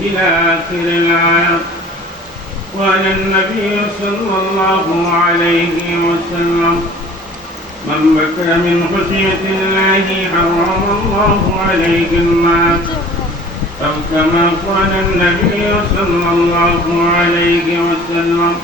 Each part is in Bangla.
إلى آخر الآية. قال النبي صلى الله عليه وسلم: من بكى من خشية الله حرم الله عليه النار. أو كما قال النبي صلى الله عليه وسلم.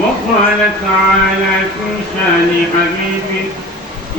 وقال تعالى في شان حبيبه: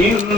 إن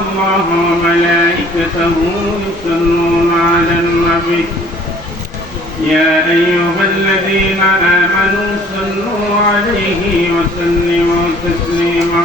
الله وملائكته يصلون على النبي يا أيها الذين آمنوا صلوا عليه وسلموا تسليما.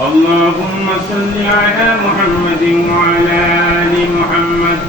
اللهم صل على محمد وعلى آل محمد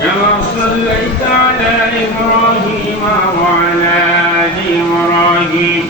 كما صليت على إبراهيم وعلى آل إبراهيم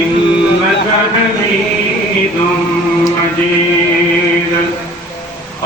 إنك حميد مجيد.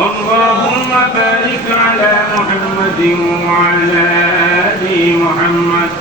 اللهم بارك على محمد وعلى آل محمد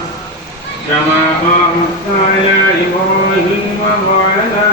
كما باركت على إبراهيم وعلى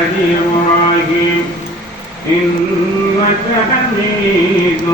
آل إبراهيم إنك حميد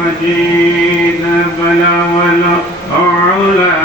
مجيد. فلا ولا أعلى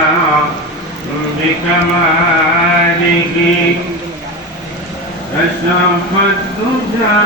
بكماله كشف الدجى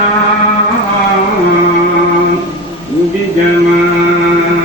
بجماله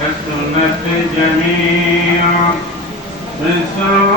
حسنت جميع خصاله.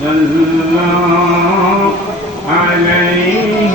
صلى عليه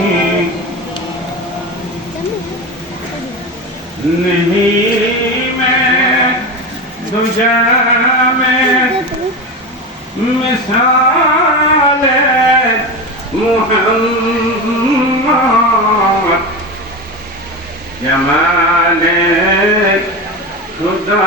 नहीं मैं दुजा में मिसाल मुहम्मद जमाल खुदा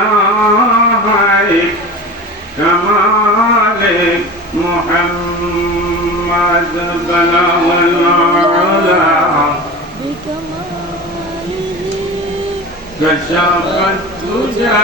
कमाल मुहम्मद बला كشف الدجى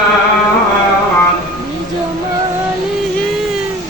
بجماله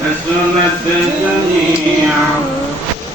حسنت جميع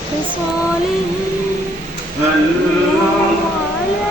خصاله. صلوا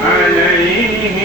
عليه.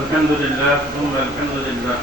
الحمد لله ثم الحمد لله.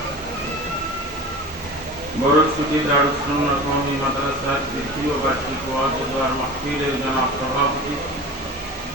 বরকসুটি দারুস সুন্নাহ কওমি মাদ্রাসার দ্বিতীয় বার্ষিক ওয়াজ ও দোয়ার মাহফিলের জনাব সভাপতি,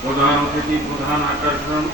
প্রধান অতিথি, প্রধান আকর্ষণ,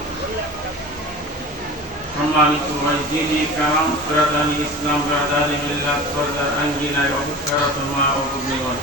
সম্মানিত মুআজ্জিনী কারাম, শ্রদ্ধানী ইসলাম ব্রাদারি মিল্লাত পর্দার আঙ্গিনায় অবস্থারত মা ও ভগ্নীগণ,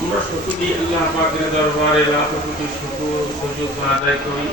আমরা সকলেই আল্লাহ পাকের দরবারে লাখ কোটি শুকর সুজুদ আদায় করি।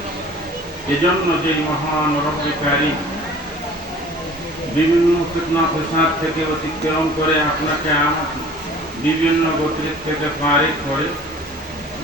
এজন্য যে মহান রব্বে কারীম বিভিন্ন ফিতনা ফাসাদ থেকে অতিক্রম করে আপনাকে আমাকে বিভিন্ন গোত্রের থেকে ফারিক করে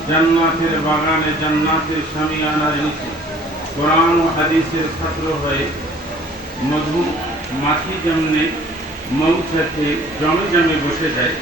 জান্নাতের বাগানে জান্নাতের শামিয়ানার নিচে কোরআন ও হাদিসের ছাত্র হয়ে মধু মাছি যেমনি মৌচাকে জমে জমে বসে যায়,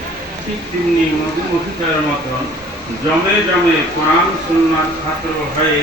ঠিক তেমনি মধুমক্ষিকার মতন জমে জমে কোরআন সুন্নাহর ছাত্র হয়ে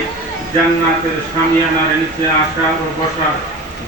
জান্নাতের শামিয়ানার নিচে আসার ও বসার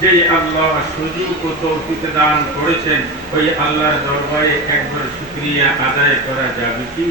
যেই আল্লাহ সুযোগ ও তৌফিক দান করেছেন, ওই আল্লাহর দরবারে একবার শুকরিয়া আদায় করা যাবে কি?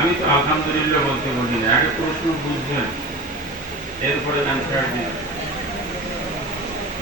আমি তো আলহামদুলিল্লাহ বলতে বলি না, আগে প্রশ্ন বুঝবেন এরপরে অ্যান্সার দিন।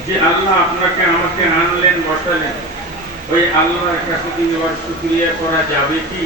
যে আল্লাহ আপনাকে আমাকে আনলেন বসালেন, ওই আল্লাহর কাছে কি এবার শুকরিয়া করা যাবে কি?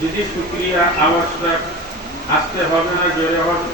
যদি শুকরিয়া আওয়াজটা আসতে হবে না জোরে হবে?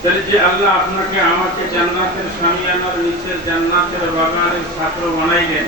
তাহলে যে আল্লাহ আপনাকে আমাকে জান্নাতের শামিয়ানার নিচের জান্নাতের বাগানের ছাত্র বানাইলেন,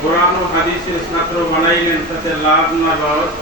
কোরআন ও হাদিসের ছাত্র বানাইলেন, তাতে লাভ না লস?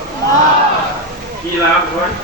কি লাভ হয়?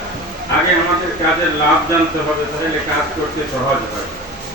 আগে আমাদের কাজের লাভ জানতে হবে, তাহলে কাজ করতে সহজ হয়।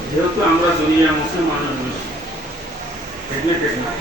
যেহেতু আমরা দুনিয়ামুখী মানুষ বেশি, ঠিক না?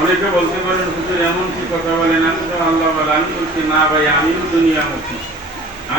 অনেকে বলতে পারেন হুজুর এমন কি কথা বলেন, আমি তো আল্লাহ বলে। আমি বলছি না ভাই, আমিও দুনিয়ামুখী।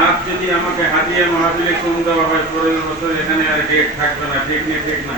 আর যদি আমাকে হাদিয়া মাহফিলে কম দেওয়া হয়, পরের বছর এখানে আর ডেট থাকবে না, ঠিক না?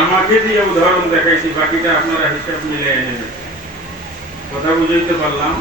আমাকে দিয়ে উদাহরণ দেখাইছি, বাকিটা আপনারা হিসাব মিলে নেবেন। কথা বুঝাইতে পারলাম?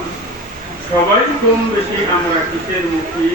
সবাই কম বেশি আমরা কিসের মুখী?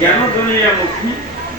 কেন দুনিয়ামুখী?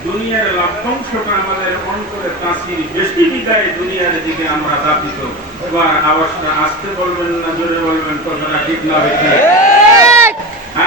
দুনিয়ার লভ্যাংশটা আমাদের অন্তরে তাসির বেশি বিদায় দুনিয়ার দিকে আমরা দাপিত। এবার আওয়াজটা আসতে বলবেন না জোরে বলবেন, কথাটা ঠিক না হয়েছে?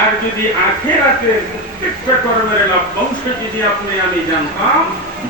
আর যদি আখেরাতে প্রত্যেকটা কর্মের লভ্যাংশ যদি আপনি আমি জানতাম,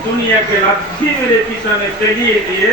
দুনিয়াকে লাথি মেরে পিছনে পেরিয়ে দিয়ে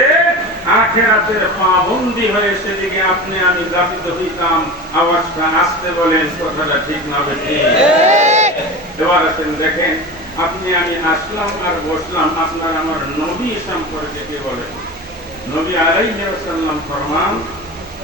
আখেরাতের পাবন্দি হয়ে সেদিকে আপনি আমি দাপিত হইতাম। আওয়াজটা আসতে বলেন, কথাটা ঠিক না হয়েছে? এবার আছেন দেখেন, আপনি আমি আসলাম আর বসলাম, আপনার আমার নবী সম্পর্কে কি বলেন? নবী আলাইহি ওয়াসাল্লাম ফরমান,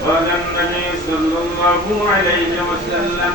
ওয়ালান নবী সাল্লাল্লাহু আলাইহি ওয়াসাল্লাম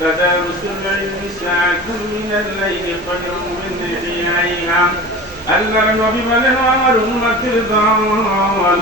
তাদারুসুল ইলমি সাআতুন মিনাল লাইলি খায়রুম মিন ইহইয়া। আল্লাহর নবী বলেন, আমার উম্মতের দল,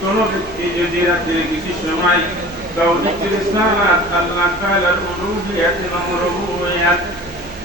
কোন ব্যক্তি যদি রাতের কিছু সময় তাওহীদ রিসালাত, আল্লাহ তাআলার উলুহিয়াত এবং রুবুবিয়াত,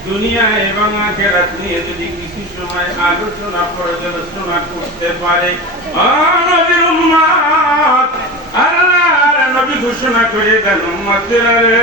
দুনিয়া এবং আখিরাত নিয়ে যদি কিছু সময় আলোচনা পর্যালোচনা করতে পারে, নবীর উম্মত, আল্লাহর নবী ঘোষণা করে দেন, উম্মতেরা রে,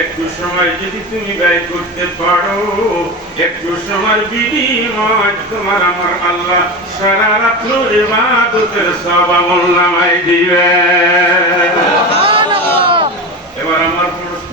একটু সময় যদি তুমি ব্যয় করতে পারো, একটু সময় বিনিময় তোমার আমার আল্লাহ সারা রাত্র ইবাদতের সওয়াব নামায় দিবে। এবার আমার প্রশ্ন,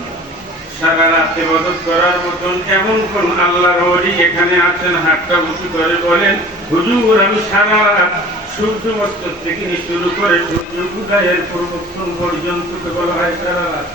সারা রাত ইবাদত করার মতন এমন কোন আল্লাহর ওলি এখানে আছেন? হাতটা উঁচু করে বলেন, হুজুর আমি সারা রাত সূর্যাস্ত থেকে শুরু করে সূর্য উদয়ের পূর্বক্ষণ পর্যন্ত বলা হয় সারা রাত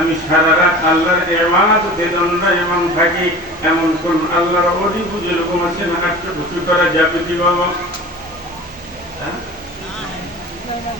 আমি সারা রাত আল্লাহর ইবাদতে দণ্ডায়মান থাকি, এমন কোন আল্লাহর ওলি বুজুর্গ আছেন? হাতটা উঁচু করা যাবে কি বাবা?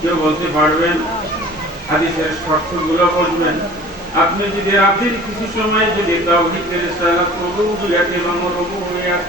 কেউ বলতে পারবেন? হাদিসের শর্তগুলো বলবেন। আপনি যদি রাতের কিছু সময় যদি তাওহীদের রিসালাত, উলুহিয়াত এবং রুবুবিয়াত,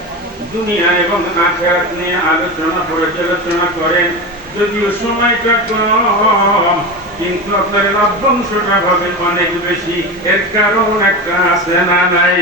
দুনিয়া এবং আখিরাত নিয়ে আলোচনা পর্যালোচনা করেন, যদিও সময়টা কম, কিন্তু আপনার লভ্যাংশটা হবে অনেক বেশি। এর কারণ একটা আছে না নাই?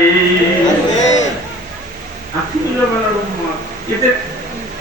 আখিরুল উম্মত, এদের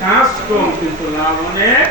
কাজ কম কিন্তু লাভ অনেক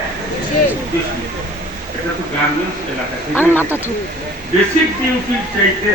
বেশি। এটা তো গার্মেন্টস এলাকা, বেসিক ডিউটির চাইতে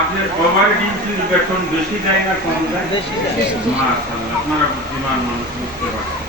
আপনার ওভার ডিউটির বেতন বেশি দেয় না কম দেয়? মাশাআল্লাহ, আপনারা বুদ্ধিমান মানুষ, বুঝতে পারছেন।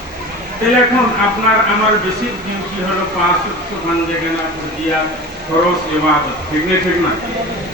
তাহলে এখন আপনার আমার বেসিক ডিউটি হলো 5 ওয়াক্ত বান্দেগানা দিয়া ফরজ ইবাদত, ঠিক না? ঠিক না?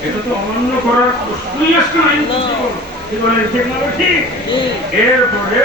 এটা তো অমান্য করার প্রশ্নই আসে না। কি বলেন, ঠিক না? ঠিক। এরপরে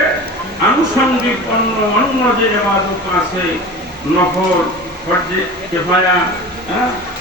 আনুষঙ্গিক অন্য যে ইবাদত আছে, নফল, ফরজে কিফায়া,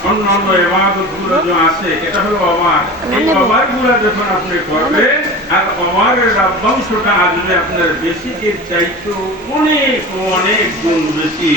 অন্যান্য ইবাদতগুলো যে আছে, এটা হলো ওভার। এই ওভারগুলো যখন আপনি করবেন আর ওভারের লভ্যাংশটা আসবে আপনার বেসিকের চাইতে অনেক অনেক গুণ বেশি।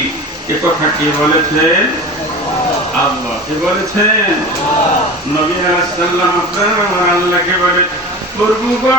এ কথা কে বলেছেন? আল্লাহ। কে বলেছেন? নবী আলাইহিস সালাম আপনার আল্লাহকে বলে, প্রভু গো,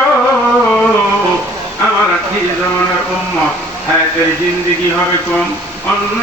আমার আখির জামানার উম্মত হায়াতের জিন্দেগি হবে কম। অন্য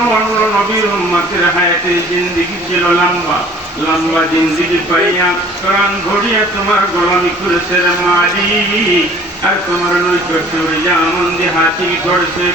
নবীর উম্মতের হায়াতের জিন্দেগি ছিল লম্বা। লম্বা জিন্দেগি পাইয়া প্রাণ ভরিয়া তোমার গোলামি করেছে মালিক, আর তোমার নৈকট্য হইয়া আনন্দে হাসিল করেছে।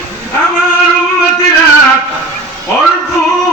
আমার উম্মতেরা অল্প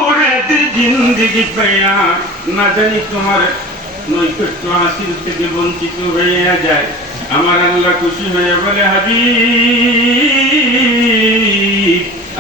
হায়াতের জিন্দেগি পাইয়া না জানি তোমার নৈকট্য হাসিল থেকে বঞ্চিত হইয়া যায়। আমার আল্লাহ খুশি হয়ে বলে, হাবিব,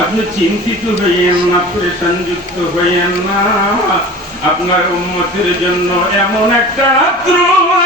আপনি চিন্তিত হইয়েন না, প্রেশান যুক্ত হইয়েন না। আপনার উম্মতের জন্য এমন একটা রাত্র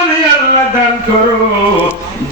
আমি আল্লাহ দান করো,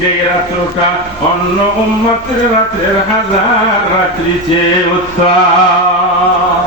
যে রাত্রটা অন্য উম্মতের রাত্রের 1000 রাত্রি চেয়ে উত্তম।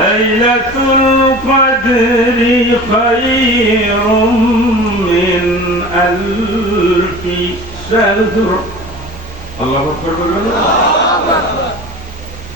লাইলাতুল কদরি খায়রুম মিন আলফি শাহর। আল্লাহু আকবার বলুন।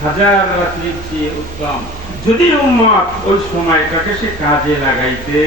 1000 রাত্রির চেয়ে উত্তম, যদি উম্মত ওই সময়টাকে সে কাজে লাগাইতে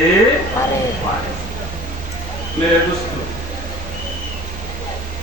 পারে। মেরে দোস্ত,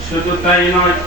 শুধু তাই নয়,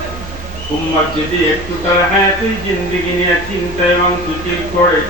উম্মত যদি একটু তার হায়াতের জিন্দেগি নিয়ে চিন্তা এবং ফিকির করে,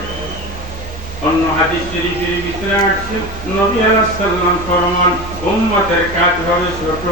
অন্য হাদিস শরীফের ভিতরে আসছে, নবী আলাইহিস সালাম ফরমান, উম্মতের কাজ হবে ছোট,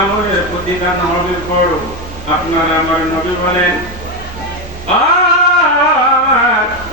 আমলের প্রতিদান হবে বড়। আপনার আমার নবী বলেন,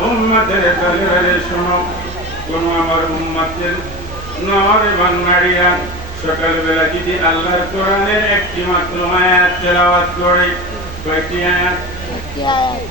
উম্মতের দলের শোনো, কোন আমার উম্মতের নর এবং নারীরা সকালবেলা যদি আল্লাহর কোরআনের একটি মাত্র আয়াত তেলাওয়াত করে, কয়টি আয়াত?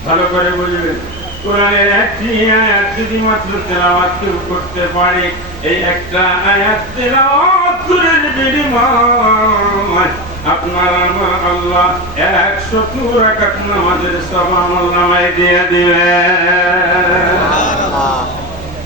ভালো করে বুঝবেন। কোরআনের একটি আয়াত যদি মাত্র তেলাওয়াত করতে পারে, এই একটা আয়াত তেলাওয়াত করে বিনিময় আপনার আমার আল্লাহ 100 রাকাত নামাজের সওয়াব আমলনামায় দিয়ে দিবেন।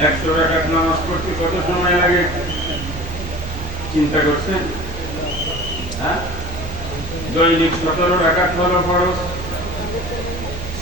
100 রাকাত নামাজ পড়তে কত সময় লাগে চিন্তা করছেন? দৈনিক 17 রাকাত হলো ফরজ,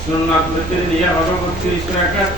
সুন্নাত ভিতরে নিয়ে হলো 32 রাকাত।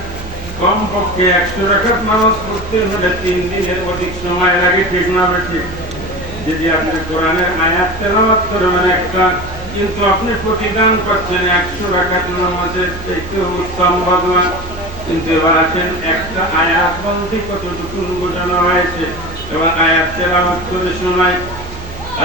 কমপক্ষে 100 রাকাত নামাজ পড়তে হলে 3 দিনের অধিক সময় লাগে, ঠিক না ঠিক? যদি আপনি কোরআনের আয়াত তেলাওয়াত করবেন একটা, কিন্তু আপনি প্রতিদান পাচ্ছেন 100 রাকাত নামাজের চাইতে উত্তম বদলা। কিন্তু এবার আসেন, একটা আয়াত বলতে কতটুকু বোঝানো হয়েছে, এবার আয়াত তেলাওয়াত করে শোনাই।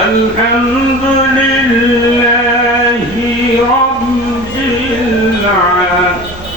আলহামদুলিল্লাহি রাব্বিল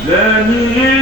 আলামিন।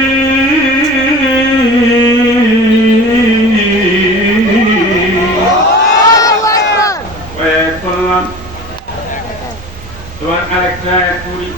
তোমার আরেকটা আয়াত পড়ি,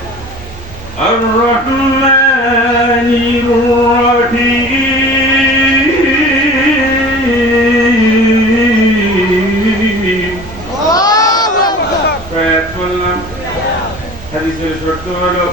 আর-রহমানির রহিম। আয়াত বললাম। হাদিসের শর্ত হলো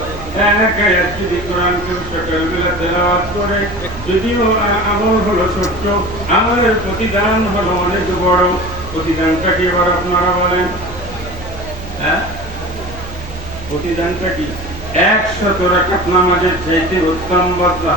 এক আয়াত যদি কোরআন কেউ সকালবেলা তেলাওয়াত করে, যদিও আমল হলো ছোট্ট, আমাদের প্রতিদান হলো অনেক বড়। প্রতিদানটা কি এবার আপনারা বলেন? হ্যাঁ, প্রতিদানটা কি? 100 রাকাত নামাজের চাইতে উত্তম বদলা।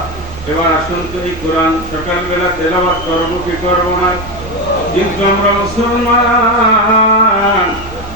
এবার আসুন তো, এই কোরআন সকালবেলা তেলাওয়াত করবো কি করবো না? কিন্তু আমরা মুসলমান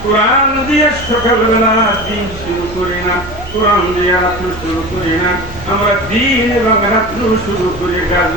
কোরআন দিয়ে সকালবেলা দিন শুরু করি না, কোরআন দিয়ে রাত্র শুরু করি না। আমরা দিন এবং রাত্র শুরু করি গান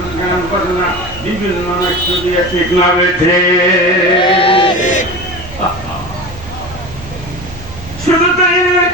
বাজনা বিভিন্ন নাট্য দিয়ে, ঠিক না বেঠে? শুধু তাই নয়,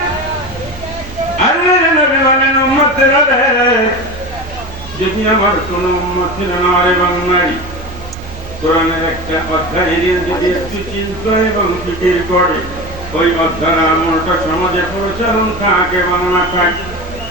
আল্লাহর নবী বলেন, উম্মতেরা রে, যদি আমার কোন উম্মতেরা নারী এবং নারী কোরআনের একটা অধ্যায় যদি একটু চিন্তা এবং ফিকির করে, ওই অধ্যায় আমলটা সমাজে প্রচলন থাকে বা না থাকে।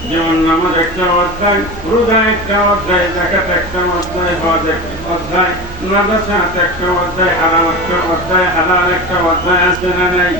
যেমন নামাজ একটা অধ্যায়, রোজা একটা অধ্যায়, যাকাত একটা অধ্যায়, হজ একটা অধ্যায়, মাদ্রাসাত একটা অধ্যায়, হারাম একটা অধ্যায়, হালাল একটা অধ্যায়, আছে না নাই?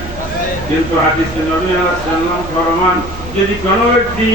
কিন্তু হাদিসে নবী আলাইহিস সালাম ফরমান, যদি কোনো ব্যক্তি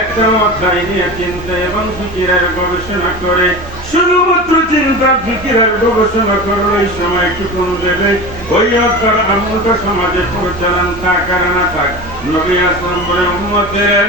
একটা অধ্যায় নিয়ে চিন্তা এবং ফিকিরের গবেষণা করে, শুধুমাত্র চিন্তা ফিকিরের গবেষণা করলে ওই সময় টুকুন দেবে, ওই অধ্যায় আমলটা সমাজে প্রচলন থাক আর না থাক, নবী আসলাম বলে, উম্মতের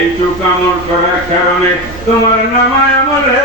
এইটুকু আমল করার কারণে তোমার নামায় আমলে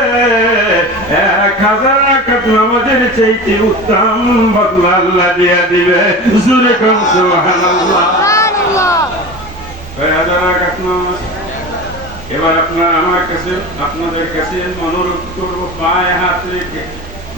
1000 রাকাত নামাজের চাইতে উত্তম বদলা আল্লাহ দিয়ে দিবে। জোরে কোন সুবহানাল্লাহ। 1000 রাকাত নামাজ। এবার আমার কাছে, আপনাদের কাছে অনুরোধ করবো, পায়ে হাত রেখে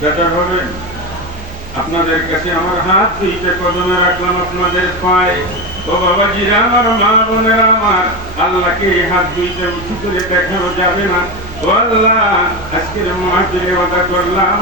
বেটার হবে। আপনাদের কাছে আমার হাত দুইটা কদমে রাখলাম, আপনাদের পায়ে। ও বাবাজিরা আমার, মা বোনেরা আমার, আল্লাহকে হাত দুইটা উঁচু করে দেখানো যাবে না? ও আল্লাহ, আজকের মাহফিলে ওয়াদা করলাম,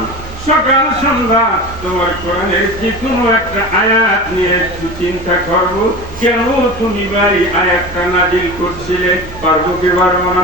সকাল সন্ধ্যা তোমার কোরআনের যে কোনো একটা আয়াত নিয়ে একটু চিন্তা করবো, কেন তুমি ভাই আয়াতটা নাজিল করছিলে। পারবো কি পারবো না?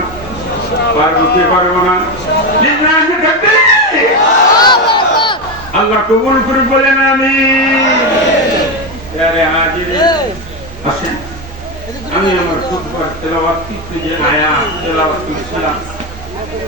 পারবো কি পারবো না? আল্লাহ কবুল করে বলেন আমিন। আসেন, আমি আমার খুতবার তেলাওয়াত করতে যে আয়াত তেলাওয়াত করছিলাম,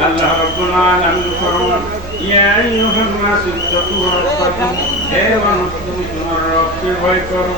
আল্লাহ রাব্বুল আলামিন ফরমান, ইয়া আইয়ুহান নাস ইত্তাকু রাব্বাকুম, হে মানুষ তুমি তোমার রবকে ভয় করো।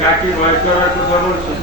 কাকে ভয় করার কথা বলছেন?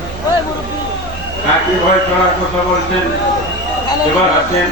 কাকে ভয় করার কথা বলছেন? এবার আছেন,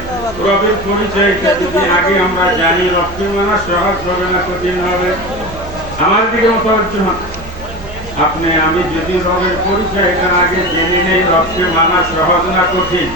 রবের পরিচয়টা যদি আগে আমরা জানি, রবকে মানা সহজ হবে না কঠিন হবে? আমার দিকে মতামত হন। আপনি আমি যদি রবের পরিচয়টা আগে জেনে নেই, রবকে মানা সহজ না কঠিন?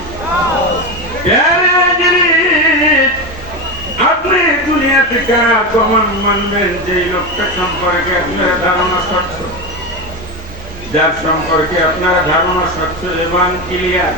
আপনি দুনিয়াতে কখন মানবেন যে লোকটা সম্পর্কে আপনার ধারণা স্বচ্ছ, যার সম্পর্কে আপনার ধারণা স্বচ্ছ এবং ক্লিয়ার,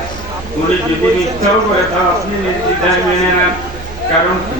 উনি যদি মিথ্যাও করে তাও আপনি নির্দ্বিধায় মেনে নেন? কারণ কি?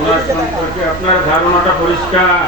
ওনার সম্পর্কে আপনার ধারণাটা পরিষ্কার।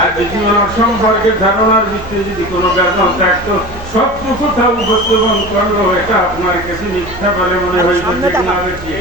আর যদি ওনার সম্পর্কে ধারণার ভিত্তিতে যদি কোনো ব্যাপার থাকতো, সবটুকু তা উপস্থাপন করলো, এটা আপনার কাছে মিথ্যা বলে মনে হইতো, ঠিক না বেশি?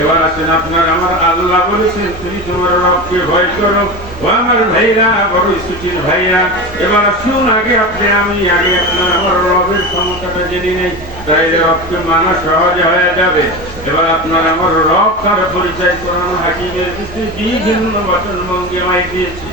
এবার আসেন, আপনার আমার আল্লাহ বলেছেন তুমি তোমার রবকে ভয় করো। ও আমার ভাইরা, বড় ছুটির ভাইরা, এবার আসুন আগে আমি আগে আপনার আমার রবের ক্ষমতাটা জেনে নেই, তাই রবকে মানা সহজ হয়ে যাবে। এবার আপনার আমার রব তার পরিচয় কোরআন হাকিমের বিভিন্ন বচন ভঙ্গিমায় দিয়েছি।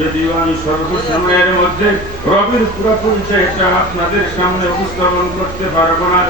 যদিও আমি সর্বসময়ের মধ্যে রবের পুরো পরিচয়টা আপনাদের সামনে উপস্থাপন করতে পারবো না,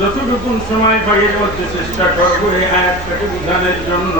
যতটুকু সময় পাইয়ের মধ্যে চেষ্টা করবো এই আয়াতটাকে বোঝানোর জন্য।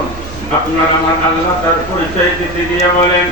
আপনার আমার আল্লাহ তার পরিচয় দিতে গিয়ে বলেন,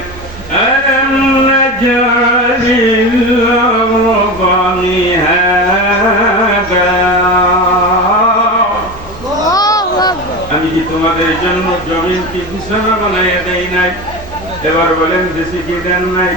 ألم نجعل الأرض مهادا আমি কি তোমাদের জন্য জমিন কি বিছানা বানাইয়া দেই নাই? এবার বলেন দেশে কি দেন নাই?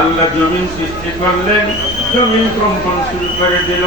আল্লাহ জমিন সৃষ্টি করলেন, জমিন কম্পন শুরু করে দিল।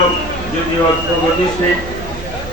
যদি অগ্রগতি সেই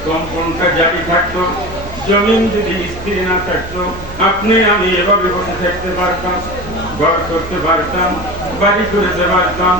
কম্পনটা জারি থাকতো, জমিন যদি স্থির না থাকতো, আপনি আমি এভাবে বসে থাকতে পারতাম, ঘর করতে পারতাম, বাড়ি করতে পারতাম,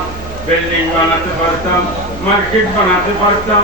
বিল্ডিং বানাতে পারতাম, মার্কেট বানাতে পারতাম,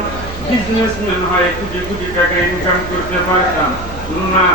বিজনেসম্যান হয়ে কোটি কোটি টাকা ইনকাম করতে পারতাম না।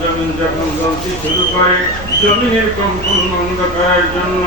জমিন যখন চলতে শুরু করে, জমিনের কম্পন বন্ধ করার জন্য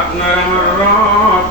আপনার আমার রব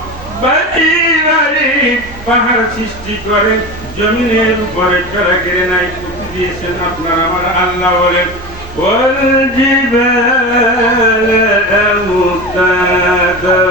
বাড়ি বাড়ি পাহাড় সৃষ্টি করে জমিনের উপরে চড়া কেড়ে নাই দিয়েছেন। আপনার আমার আল্লাহ বলেন, والجبال أوتادا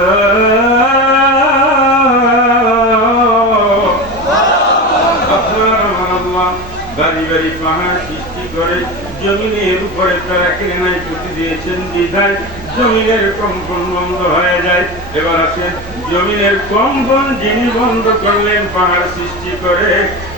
বাড়ি বাড়ি পাহাড় সৃষ্টি করে জমিনের উপরে তারা কিনে নাই পুঁতি দিয়েছেন বিধায় জমিনের কম্পন বন্ধ হয়ে যায়। এবার আসেন, জমিনের কম্পন যিনি বন্ধ করলেন পাহাড় সৃষ্টি করে,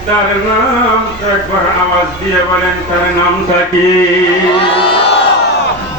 তার নাম একবার আওয়াজ দিয়ে বলেন, তার নামটা কি?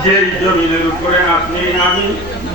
যেই জমিনের উপরে আপনি আমি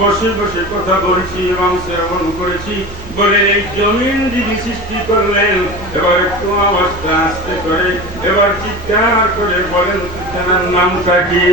বসে বসে কথা বলছি এবং শ্রবণ করেছি, বলে এই জমিন যিনি সৃষ্টি করলেন, এবার একটু আওয়াজটা আসতে করে এবার চিৎকার করে বলেন তার নামটা কি?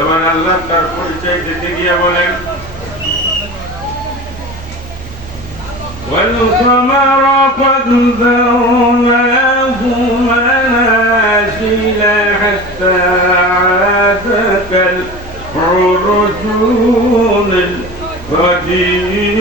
এবার আল্লাহ তার পরিচয় দিতে গিয়ে বলেন, والقمر قدرناه منازل حتى عاد كالعرجون القديم।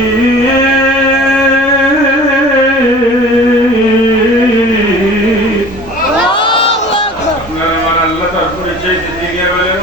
আল্লাহ তার পরিচয় দিতে গিয়ে বলেন,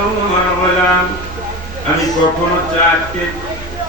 আমি কখনো চাঁদকে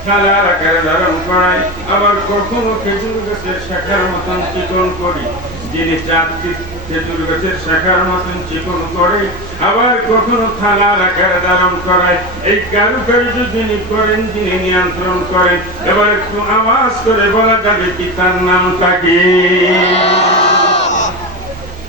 থালার আকারে ধারণ করাই, আবার কখনো খেজুর গাছের শাখার মতন চিকন করি। যিনি চাঁদকে খেজুর গাছের শাখার মতন চিকন করে, আবার কখনো থালার আকারে ধারণ করায়, এই কারুকার্য যিনি করেন, যিনি নিয়ন্ত্রণ করেন, এবার একটু আওয়াজ করে বলা যাবে কি তার নামটা কি?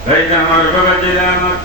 তাই আমার বাবা যেটা আমার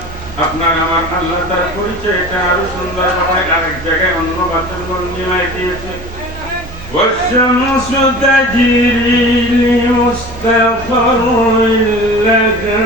আপনার আমার আল্লাহ তার পরিচয়টা আরো সুন্দর ভাবে আরেক জায়গায় অন্য বাচন ভঙ্গিমায় দিয়েছে। والشمس تجري لمستقر لها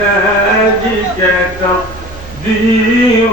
ذلك تقدير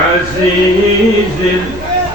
العزيز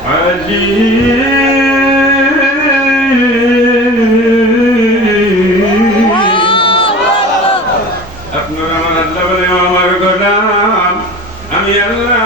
العليم। আপনার আমার আল্লাহ বলে, আমার গোলাম আমি আল্লাহ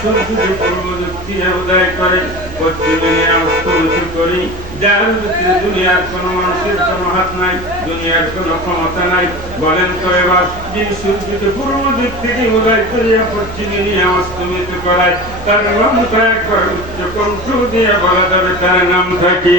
সূর্যকে পূর্ব দিক থেকে উদয় করে পশ্চিমে অস্ত উঁচু করি, যার ভিতরে দুনিয়ার কোনো মানুষের কোনো হাত নাই, দুনিয়ার কোনো ক্ষমতা নাই। বলেন তো এবার, যিনি সূর্যকে পূর্ব দিক থেকে উদয় করিয়া পশ্চিমে নিয়ে অস্তমিত করায়, তার নামটা একবার উচ্চ কণ্ঠ দিয়ে বলা যাবে তার নামটা কি?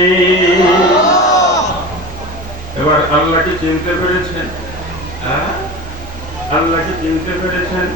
এবার আল্লাহকে চিনতে পেরেছেন? আল্লাহকে চিনতে পেরেছেন?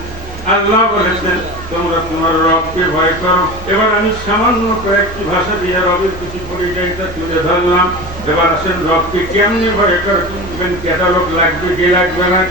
আল্লাহ বলেছেন তোমরা তোমার রবকে ভয় করো। এবার আমি সামান্য কয়েকটি ভাষা দিয়ে রবের কিছু পরিচয়টা তুলে ধরলাম। এবার আসেন, রবকে কেমনি ভয় করবেন? ক্যাটালগ লাগবে কি লাগবে না?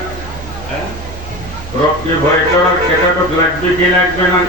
রবকে ভয় করার ক্যাটালগ লাগবে কি লাগবে না?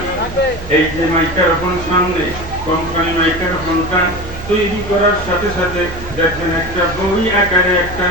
এই যে মাইক্রোফোন সামনে, কোম্পানি মাইক্রোফোনটা তৈরি করার সাথে সাথে দেখবেন একটা বই আকারে একটা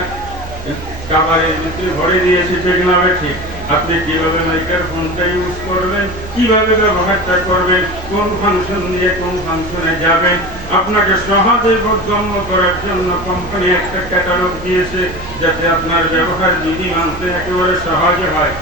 কাভারের ভিতরে ভরে দিয়েছে, ঠিক না ঠিক? আপনি কিভাবে মাইক্রোফোনটা ইউজ করবেন, কিভাবে ব্যবহারটা করবেন, কোন ফাংশন দিয়ে কোন ফাংশনে যাবেন, আপনাকে সহজে বোধগম্য করার জন্য কোম্পানি একটা ক্যাটালগ দিয়েছে, যাতে আপনার ব্যবহার বিধি মানতে একেবারে সহজ হয়।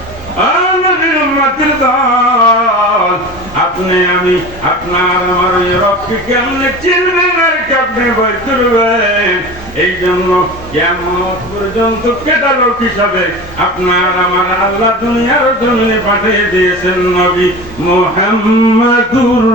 আমাদের উম্মতের দল, আপনি আমি আপনার আমার ওই রবকে কেমনে চিনবেন আর কেমনে ভয় করবেন? এই জন্য কিয়ামত পর্যন্ত ক্যাটালগ হিসাবে আপনার আমার আল্লাহ দুনিয়ার জমিনে পাঠিয়ে দিয়েছেন নবী মুহাম্মাদুর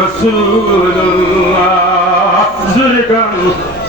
রাসূলুল্লাহ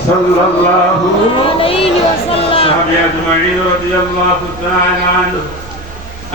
সাল্লাল্লাহু আলাইহি ওয়াসাল্লাম। সাহাবী আজমাইন রাদিয়াল্লাহু তাআলা আনহু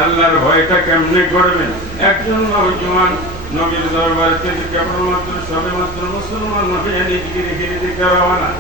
আল্লাহর ভয়টা কেমনে করবেন? একজন নওজোয়ান নবীর দরবার থেকে কেবলমাত্র সবেমাত্র মুসলমান হয়ে নিজেকে রেখে দিতে রওনা।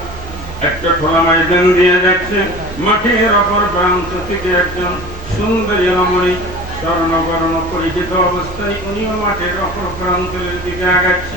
একটা খোলা ময়দান দিয়ে যাচ্ছে, মাঠের অপর প্রান্ত থেকে একজন সুন্দরী রমণী স্বর্ণবর্ণ পরিচিত অবস্থায় উনিও মাঠের অপর প্রান্তের দিকে আগাচ্ছে।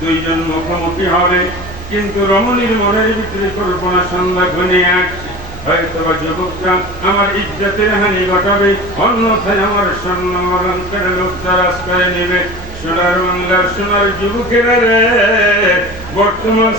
দুইজন মুখোমুখি হবে, কিন্তু রমণীর মনের ভিতরে কল্পনা সন্ধ্যা ঘনিয়ে আসছে। হয়তো যুবকটা আমার ইজ্জতের হানি ঘটাবে, অন্যথায় আমার স্বর্ণ অলঙ্কারের লোকটা রাস্তায় নেবে। সোনার বাংলার সোনার যুবকেরা রে, বর্তমান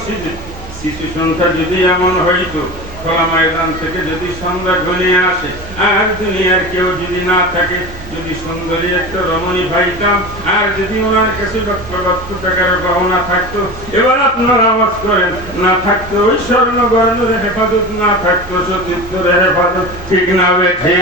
শিশু সংখ্যা যদি এমন হইতো, খোলা ময়দান থেকে যদি সন্ধ্যা ঘনিয়ে আসে আর দুনিয়ার কেউ যদি না থাকে, যদি সুন্দরী একটা রমণী পাইতাম আর যদি ওনার কাছে লক্ষ লক্ষ টাকার গহনা থাকতো, এবার আপনার আওয়াজ করেন, না থাকতো ওই স্বর্ণবর্ণের হেফাজত, না থাকতো সতীর্থের হেফাজত, ঠিক না বেঠে?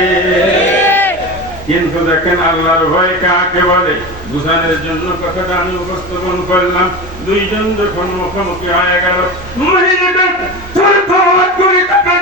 কিন্তু দেখেন আল্লাহর ভয় কাকে বলে, বুঝানোর জন্য কথাটা আমি উপস্থাপন করলাম। দুইজন যখন মুখোমুখি হয়ে গেল, মহিলাটা থরথর করে কাঁপে।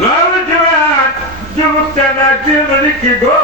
নওজোয়ান যুবকটা ডাক দিয়ে বলে, কি গো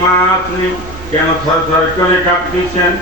মা, আপনি কেন থরথর করে কাঁপতেছেন?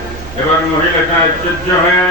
এবার মহিলাটা আশ্চর্য হয়ে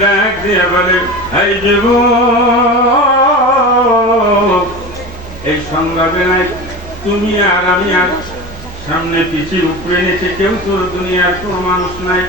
ডাক দিয়ে বলে, এই যুবক, এই সন্ধ্যাবেলায় তুমি আর আমি আর সামনে পিছিয়ে উপরে নিচে কেউ তোর দুনিয়ার কোনো মানুষ নাই,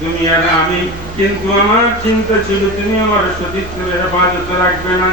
তুমি আর আমি। কিন্তু আমার চিন্তা ছিল তুমি আমার সতীর্থের হেফাজতে রাখবে না,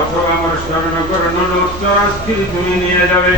অথবা আমার স্বর্ণবর্ণ লোকটা স্ত্রী তুমি নিয়ে যাবে।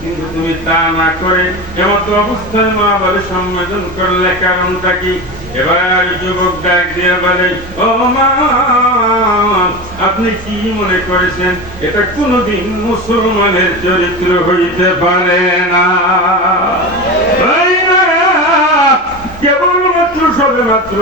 কিন্তু তুমি তা না করে এমত অবস্থায় মা বলে সম্বোধন করলে, কারণটা কি? এবার যুবক ডাক দিয়ে বলে, ও মা, আপনি কি মনে করেছেন এটা কোনদিন মুসলমানের চরিত্র হইতে পারে না? কেবলমাত্র সবেমাত্র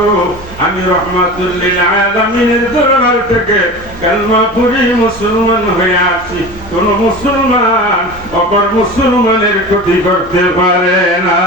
আমি রহমাতুল লিল আলামিনের দরবার থেকে কালমা পড়ে মুসলমান হয়ে আসি। কোন মুসলমান অপর মুসলমানের ক্ষতি করতে পারে না।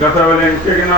কথা বলেন ঠিক না?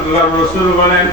আল্লাহ রাসূল বলেন,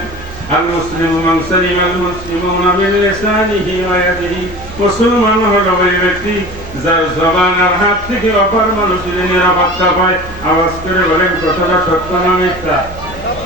আল মুসলিমু মান সালিমা আল মুসলিমুনা মিন লিসানিহি ওয়া ইয়াদিহি। মুসলমান হলো ওই ব্যক্তি যার জবান আর হাত থেকে অপর মানুষের নিরাপত্তা পায়। আওয়াজ করে বলেন কথাটা সত্য না মিথ্যা?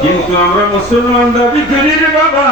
কিন্তু আমরা মুসলমান দাবি করি রে বাবা,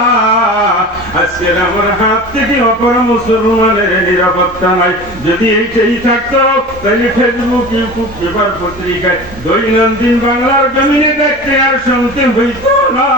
আজকে আমার হাত থেকে অপর মুসলমানের নিরাপত্তা নাই। যদি এইটাই থাকতো তাহলে ফেসবুক, ইউটিউব, পেপার, পত্রিকায় দৈনন্দিন বাংলার জমিনে দেখতে আর শুনতে হইতো না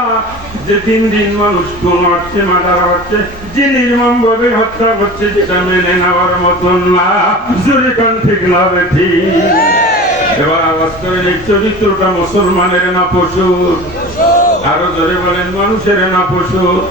যে দিন দিন মানুষ খুন হচ্ছে, মার্ডার হচ্ছে, যে নির্মম ভাবে হত্যা করছে, যেটা মেনে নেওয়ার মতন না। জোরে কান ঠিক না বেঠি? এবার আওয়াজ করেন, এই চরিত্রটা মুসলমানের না পশুর? আরো জোরে বলেন, মানুষের না পশুর?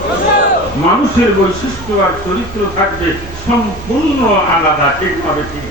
মানুষের বৈশিষ্ট্য আর চরিত্র থাকবে সম্পূর্ণ আলাদা, ঠিক হবে ঠিক?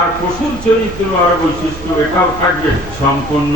আর পশুর চরিত্র আর বৈশিষ্ট্য এটাও থাকবে সম্পূর্ণ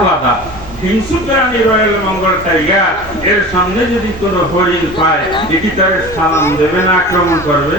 আলাদা। হিংসু প্রাণী রয়েল মঙ্গল টাইগার, এর সামনে যদি কোনো হরিণ পায়, এটি তার সালাম দেবে না আক্রমণ করবে?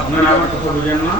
আপনারা আমার কথা বুঝেন না?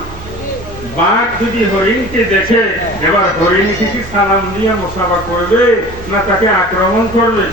বাঘ যদি হরিণকে দেখে, এবার হরিণকে কি সালাম দিয়ে মোসাফা করবে না তাকে আক্রমণ করবে?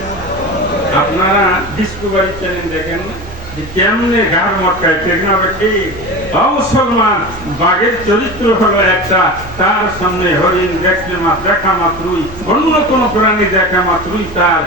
আপনারা ডিসকভারি চ্যানেল দেখেন না, যে কেমনে ঘাড় মটকায়, ঠিক না? মুসলমান বাঘের চরিত্র হলো একটা, তার সামনে হরিণ দেখা মাত্রই, অন্য কোন প্রাণী দেখা মাত্রই তার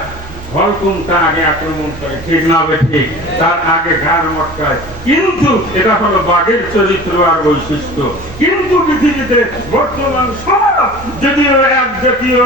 ভলকুমটা আগে আক্রমণ করে, ঠিক না ঠিক? তার আগে ঘাড় মটকায়। কিন্তু এটা হলো বাঘের চরিত্র আর বৈশিষ্ট্য। কিন্তু পৃথিবীতে বর্তমান সমাজ যদিও এক জাতীয়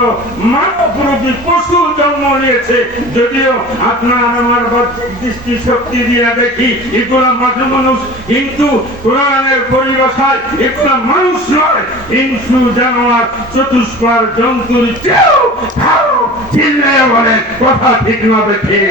মানবরূপী পশু জন্ম নিয়েছে, যদিও আপনার আমার বাহ্যিক দৃষ্টি শক্তি দিয়ে দেখি এগুলা মাঝে মানুষ, কিন্তু কোরআনের পরিভাষায় এগুলা মানুষ নয়, হিংসু জানোয়ার, চতুষ্পার জন্তুর চেয়েও ভালো। চিল্লায় বলে কথা, ঠিক না ঠিক?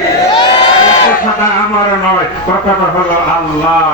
কথাটা আমার নয়, কথাটা হলো আল্লাহ।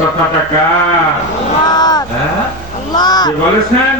কথাটা কার? বলেছেন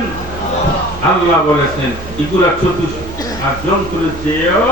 আল্লাহ বলেছেন এগুলা আর জন্তুর চেয়েও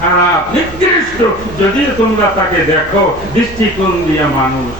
খারাপ, নিকৃষ্ট। যদিও তোমরা তাকে দেখো দৃষ্টিকোণ দিয়ে মানুষ,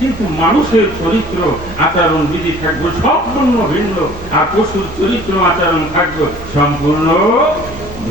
কিন্তু মানুষের চরিত্র আচরণ বিধি থাকবে সম্পূর্ণ ভিন্ন, আর পশুর চরিত্র আচরণ থাকবে সম্পূর্ণ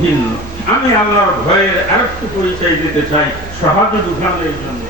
ভিন্ন। আমি আল্লাহর ভয়ের আরেকটু পরিচয় দিতে চাই সহজে ঢুকানোর জন্য।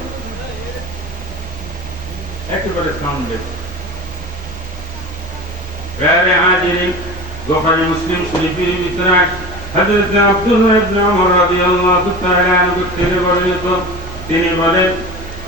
একেবারে সামনে বুখারী মুসলিম শরীফের ভিতরে হযরত আব্দুল্লাহ ইবনে ওমর রাদিয়াল্লাহু তাআলা আনহু তিনি বলেন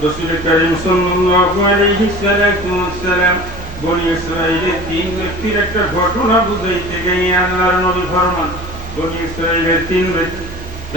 রাসূল কারীম সাল্লাল্লাহু আলাইহি ওয়াসাল্লাম বনী ইসরাঈলের তিন ব্যক্তির একটা ঘটনা বুঝাইতে গিয়ে আল্লাহর নবী ফরমান, বনী ইসরাঈলের তিন ব্যক্তি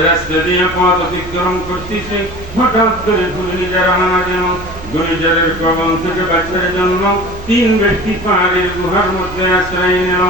রাস্তা দিয়ে পথ অতিক্রম করতেছে, হঠাৎ করে ঘূর্ণিঝড় হানা দিল। ঘূর্ণিঝড়ের কবল থেকে বাঁচার জন্য তিন ব্যক্তি পাহাড়ের গুহার মধ্যে আশ্রয় নিল।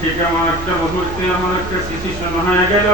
ঠিক এমন একটা মুহূর্তে এমন একটা সিচুয়েশন হয়ে গেল,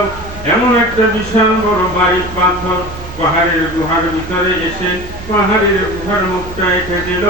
এমন একটা বিশাল বড় বাড়ি পাথর পাহাড়ের গুহার ভিতরে এসে পাহাড়ের গুহার মুখটা এঁকে দিল,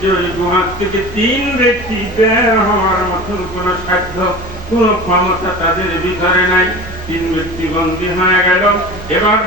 যে ওই গুহার থেকে তিন ব্যক্তি বের হওয়ার মতন কোনো সাধ্য, কোনো ক্ষমতা তাদের ভিতরে নাই। তিন ব্যক্তি বন্দী হয়ে গেল। এবার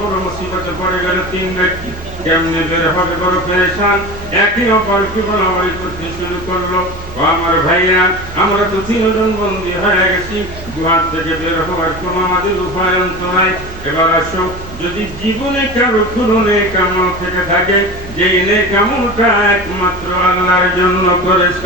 বড় মুসিবতে পড়ে গেল তিন ব্যক্তি। কেমনে বের হবে বড় পেরেশান, একে অপরকে বলাবলি করতে শুরু করলো, ও আমার ভাইয়া আমরা তো তিনজন বন্দী হয়ে গেছি, গুহার থেকে বের হওয়ার কোনো আমাদের উপায় অন্ত নাই। এবার আসো, যদি জীবনে কারো কোনো নেক আমল থেকে থাকে, যে নেক আমলটা একমাত্র আল্লাহর জন্য করেছ।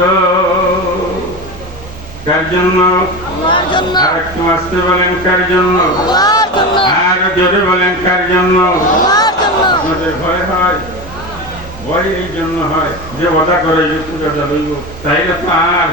কার জন্য? আল্লাহর জন্য। আর একটু আসতে বলেন কার জন্য? আল্লাহর জন্য। আর জোরে বলেন কার জন্য? আল্লাহর জন্য। আমাদের ভয় হয়, ভয় এই জন্য হয় যে ওয়াদা করে যে পূজাটা হইব, তাইলে তো আর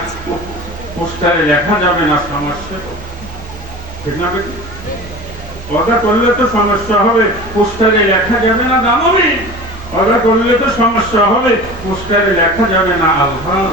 পোস্টারে লেখা যাবে না, সমস্যা। ঠিক না বেটি? ওয়াদা করলে তো সমস্যা হবে, পোস্টারে লেখা যাবে না দানবী। ওয়াদা করলে তো সমস্যা হবে, পোস্টারে লেখা যাবে না আল্লাহ।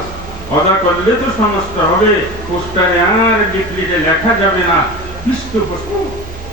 ওয়াদা করলে তো সমস্যা হবে, পোস্টারে আর ডিপ্লিটে লেখা যাবে না পৃষ্ঠপোষক।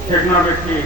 ঠিক না বেটি?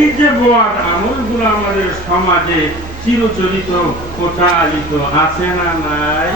এই যে বদ আমলগুলো আমাদের সমাজে চিরচরিত প্রচারিত আছে না নাই?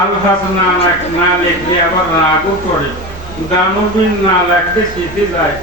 আলহাস না লেখলে আবার রাগও করে, দানবীর না লেখলে শীতে যায়,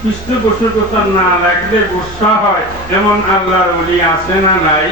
পৃষ্ঠপোষকতা না লাগলে গুসা হয়, এমন আল্লাহর ওলি আছে না নাই?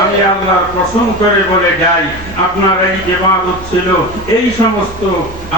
আমি আল্লাহর কসম করে বলে যাই, আপনার এই ইবাদত ছিল এই সমস্ত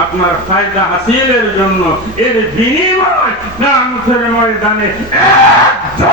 আপনার ফায়দা হাসিলের জন্য, এর বিনিময় কিয়ামতের ময়দানে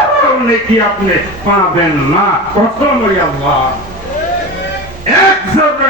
এক নেকি আপনি পাবেন না। কসম আল্লাহ, এক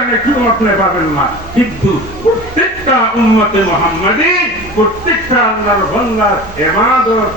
নেকি আপনি পাবেন না। কিন্তু প্রত্যেকটা উম্মতে মুহাম্মাদী, প্রত্যেকটা আল্লাহর বান্দার ইবাদত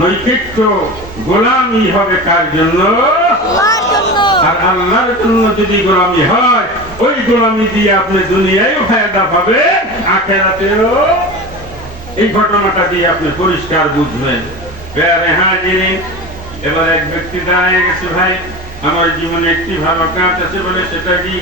নৈতিক গোলামি হবে কার জন্য? আল্লাহর জন্য। আর আল্লাহর জন্য যদি গোলামি হয়, ওই গোলামি দিয়ে আপনি দুনিয়ায় ফায়দা পাবেন, আখিরাতেও। এই ঘটনাটা দিয়ে আপনি পরিষ্কার বুঝবেন। প্যারে হাজিরিন, এবার এক ব্যক্তি দাঁড়িয়ে গেছে, ভাই আমার জীবনে একটি ভালো কাজ আছে বলে, সেটা কি?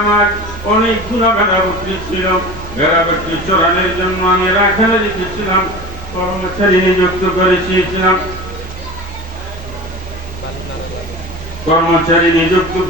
আমার অনেক গুণা ভেড়া বকরি ছিল, ভেড়া বকরি চড়ানোর জন্য আমি রাখালে রেখেছিলাম, কর্মচারী নিযুক্ত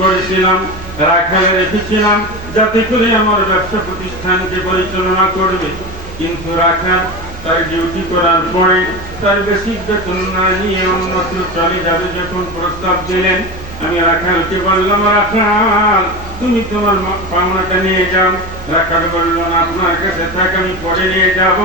করেছিলাম, রাখালে রেখেছিলাম, যাতে করে আমার ব্যবসা প্রতিষ্ঠানকে পরিচালনা করবে। কিন্তু রাখাল তার ডিউটি করার পরে তার বেসিক বেতন না নিয়ে অন্যত্র চলে যাবে যখন প্রস্তাব দিলেন, আমি রাখালকে বললাম, রাখাল তুমি তোমার পাওনাটা নিয়ে যাও। রাখাল বলল, আপনার কাছে থাক, আমি পরে নিয়ে যাব।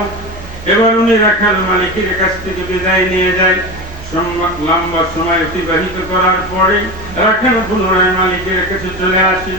এবার উনি রাখাল মালিকের কাছ থেকে বিদায় নিয়ে যায়। লম্বা সময় অতিবাহিত করার পরে রাখাল পুনরায় মালিকের কাছে চলে আসে।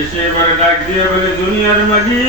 এসে এবারে ডাক দিয়ে বলে, দুনিয়ার মালিক,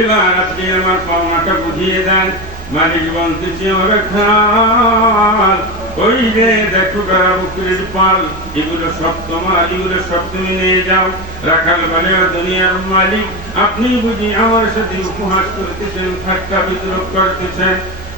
এবার আপনি আমার পাওনাটা বুঝিয়ে বুঝিয়ে দেন। মালিক বলতেছে ওরা খাল, ওই যে দেখো বেড়া বকরির পাল, এগুলো সব তোমার, এগুলো সব তুমি নিয়ে যাও। রাখাল বলে ও দুনিয়ার মালিক, আপনি বুঝি আমার সাথে উপহাস করতেছেন, ঠাট্টা বিদ্রোহ করতেছেন।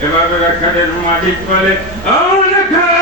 এবার রাখালের মালিক বলে ও রাখাল,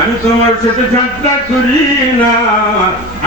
আমি তোমার সাথে ঠাট্টা করি না,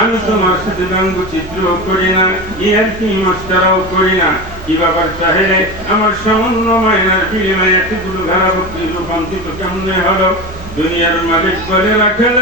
আমি তোমার সাথে ব্যঙ্গচিত্র করি না, ইয়ার কি মস্করাও করি না। কি ব্যাপার চাহে, আমার সামান্য মাইনার বিনিময়ে এতগুলো ভেড়া বকরি রূপান্তরিত কেমনে হলো? দুনিয়ার মালিক বলে রাখাল,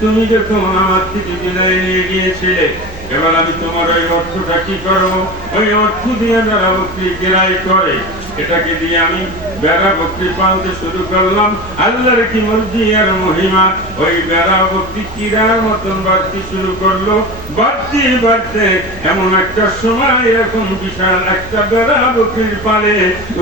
তুমি যখন আমার থেকে বিদায় নিয়ে গিয়েছিলে, এবার আমি তোমার ওই অর্থটা কি করবো? ওই অর্থ দিয়ে ভেড়া বকরি কেরাই করে, এটাকে দিয়ে আমি বেড়া বকরি পালতে শুরু করলাম। আল্লাহর কি মর্জি আর মহিমা, ওই বেড়া বকরি কিরার মতন বাড়তে শুরু করলো। বাড়তে বাড়তে এমন একটা সময় এরকম বিশাল একটা বেড়া বকরির পালে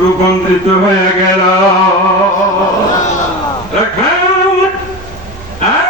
রূপান্তরিত হয়ে গেল। আর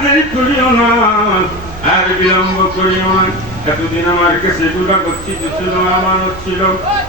দেরি করিও না, আর বিলম্ব করিও না। এতদিন আমার কাছে এগুলা গচ্ছিত ছিল, আমানত ছিল,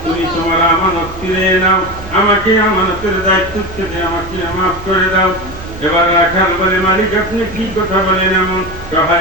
তুমি তোমার আমানত ফিরে নাও, আমাকে আমানতের দায়িত্ব থেকে আমাকে মাফ করে দাও। এবার রাখাল বলে মালিক আপনি কি কথা বলেন এমন?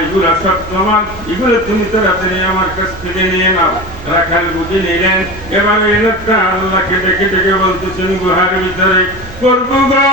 এগুলা সব তোমার, এগুলো তুমি তাড়াতাড়ি আমার কাছ থেকে নিয়ে নাও। রাখাল বুঝে নিলেন। এবার এই লোকটা আল্লাহকে ডেকে ডেকে বলতেছেন গুহার ভিতরে, করবো গো,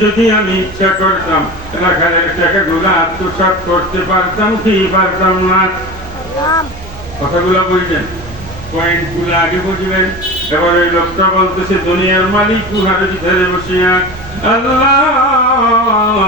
যদি আমি ইচ্ছা করতাম রাখালের টাকাগুলো আত্মসাৎ করতে পারতাম কি পারতাম না? কথাগুলো বুঝলেন, পয়েন্ট গুলো আগে বুঝবেন। এবার ওই লোকটা বলতেছে দুনিয়ার মালিক গুহার ভিতরে বসিয়া, আল্লাহ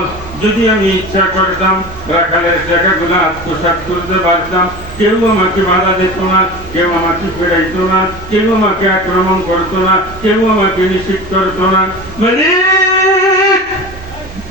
যদি আমি ইচ্ছা করতাম রাখালের টাকাগুলো আত্মসাৎ করতে পারতাম, কেউ আমাকে বাধা দিত না, কেউ আমাকে ফেরাইতো না, কেউ আমাকে আক্রমণ করতো না, কেউ আমাকে নিষিদ্ধ করতো না। মানে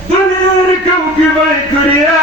দুনিয়ার কাউকে ভয় করিয়া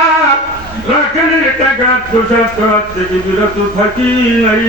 রাখালের টাকা আত্মসাৎ করার থেকে বিরত থাকি নাই,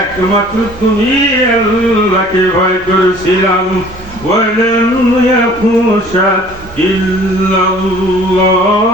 একমাত্র তুমি আল্লাহকে ভয় করেছিলাম। ولم يخش إلا الله।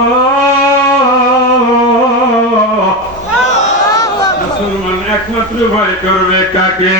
মুসলমান একমাত্র ভয় করবে কাকে?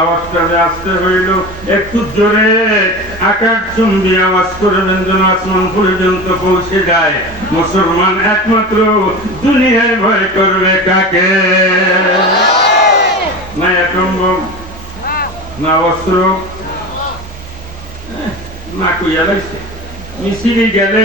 আওয়াজটা আসতে হইল একটু জোরে, আকাশচুম্বী আওয়াজ করবেন যেন আসমান পর্যন্ত পৌঁছে যায়। মুসলমান একমাত্র দুনিয়ায় ভয় করবে কাকে? না কম্বল, না অস্ত্র, না কইয়া লাগছে। মিছিলে গেলে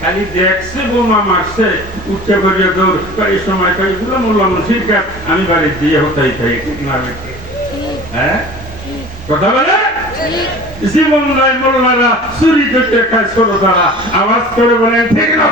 খালি দেখছে বোমা মারছে, উঠে করিয়া দৌড়, এই সময় এগুলো মোল্লা মুন্সির কাজ, আমি বাড়ির দিয়ে হতাই খাই। ঠিক না? হ্যাঁ কথা বলে জীবন নয়, মোল্লারা চুরি করতে খায়, ছোট তারা আওয়াজ করে বলেন ঠিক না?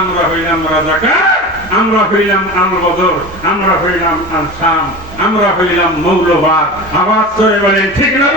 আমরা হইলাম রাজাকার, আমরা হইলাম আল বদর, আমরা হইলাম আল শাম, আমরা হইলাম মৌলবাদ। আওয়াজ করে বলেন ঠিক না?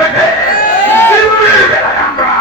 আমরা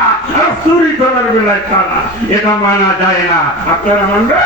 চুরি করার বেলায় তারা, এটা মানা যায় না। আপনারা মানবে?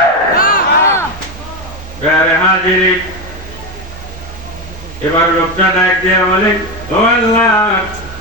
এবার লোকটা ডাক দিয়ে বলে ও আল্লাহ,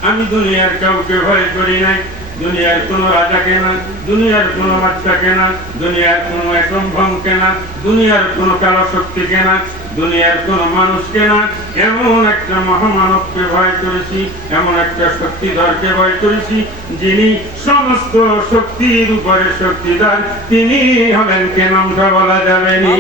আমি দুনিয়ার কাউকে ভয় করি নাই, দুনিয়ার কোন রাজাকে না, দুনিয়ার কোন বাচ্চাকে না, দুনিয়ার কোন অসম্ভবকে না, দুনিয়ার কোন কালো শক্তিকে না, দুনিয়ার কোন মানুষকে না, এমন একটা মহামানবকে ভয় করেছি, এমন একটা শক্তিধরকে ভয় করেছি, যিনি সমস্ত শক্তির উপরে শক্তিধর, তিনি হলেন কে? নামটা বলা যাবে নি।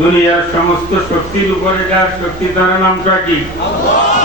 দুনিয়ার সমস্ত শক্তির উপরে যার শক্তি, তার নামটা কি?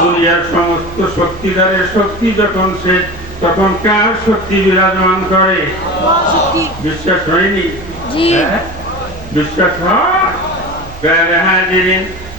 দুনিয়ার সমস্ত শক্তিধরের শক্তি যখন শেষ, তখন কার শক্তি বিরাজমান করে? বিশ্বাস হয়নি? বিশ্বাস হয়?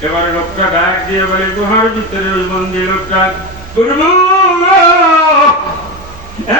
এবার লোকটা ডাক দিয়ে বলে গুহার ভিতরে ওই বন্দি লোকটা,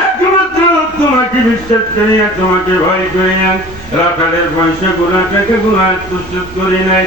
একমাত্র তোমাকে বিশ্বাস করিয়া, তোমাকে ভয় করিয়া রাখালের পয়সা গুণাটাকে গুণা তুচ্ছ করি নাই।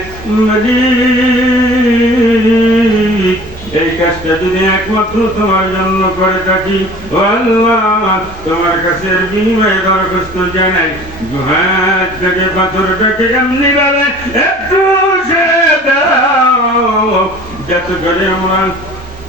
এই কাজটা যদি একমাত্র তোমার জন্য করে থাকি, ও আল্লাহ তোমার কাছে বিনিময়ে দরখাস্ত জানাই, গুহাটাকে পাথরটাকে এমনি গেলে একটু দাও, যাতে করে আমরা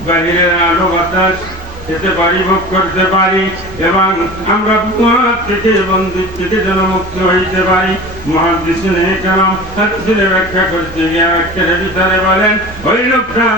বাহিরের আলো বাতাস খেতে পারি, ভোগ করতে পারি এবং আমরা বিপদ থেকে বন্দী থেকে যেন মুক্ত হইতে পারি। মুহাদ্দিসিনে কেরাম হাদিসের ব্যাখ্যা করতে গিয়ে ব্যাখ্যার ভিতরে বলেন, ওই লোকটা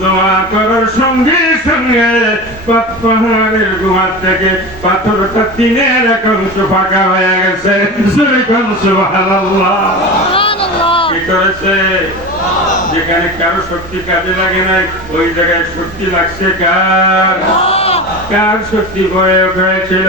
দোয়া করার সঙ্গে সঙ্গে পাহাড়ের গুহা থেকে পাথরটা 3/1 অংশ ফাঁকা হয়ে গেছে। সুবহানাল্লাহ। কি করেছে? যেখানে কারো শক্তি কাজে লাগে নাই, ওই জায়গায় শক্তি লাগছে কার? কার শক্তি প্রয়োগ হয়েছিল?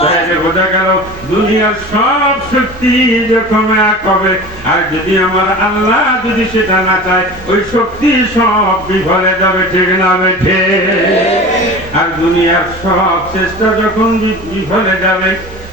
তাহলে বোঝা গেল দুনিয়ার সব শক্তি যখন এক হবে, আর যদি আমার আল্লাহ যদি সেটা না চায়, ওই শক্তি সব বিফলে যাবে। ঠিক না বেঠে? আর দুনিয়ার সব চেষ্টা যখন বিফলে যাবে,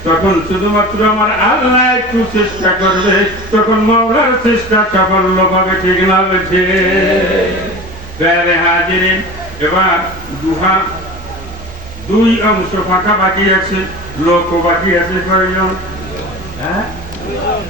তখন শুধুমাত্র আমার আল্লাহ একটু চেষ্টা করবে, তখন মাওলার চেষ্টা সাফল্য পাবে। ঠিক না বেঠে? প্যারে হাজিরিন, এবার গুহা 2 অংশ ফাঁকা বাকি আছে, লোকও বাকি আছে কয়জন? হ্যাঁ,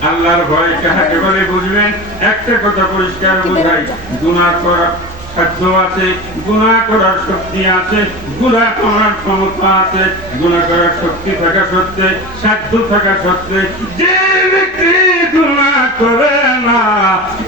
আল্লাহর ভয় কাহাকে বলে বুঝবেন? একটা কথা পরিষ্কার বুঝাই, গুনাহ করার সাধ্য আছে, গুনাহ করার শক্তি আছে, গুনাহ করার ক্ষমতা আছে। গুনাহ করার শক্তি থাকা সত্ত্বে, সাধ্য থাকা সত্ত্বে যে ব্যক্তি গুনাহ করে না,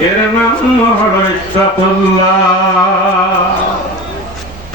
এর নাম হলো ইত্তাকুল্লাহ।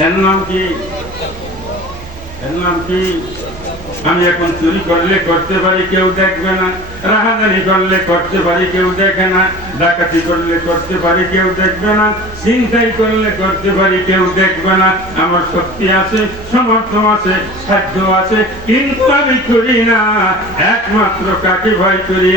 এর নাম কি? এর নাম কি? আমি এখন চুরি করলে করতে পারি, কেউ দেখবে না। রাহাজানি করলে করতে পারি, কেউ দেখে না। ডাকাতি করলে করতে পারি, কেউ দেখবে না। ছিনতাই করলে করতে পারি, কেউ দেখবে না। আমার শক্তি আছে, সামর্থ্য আছে, সাধ্য আছে, কিন্তু আমি করি না। একমাত্র কাকে ভয় করি?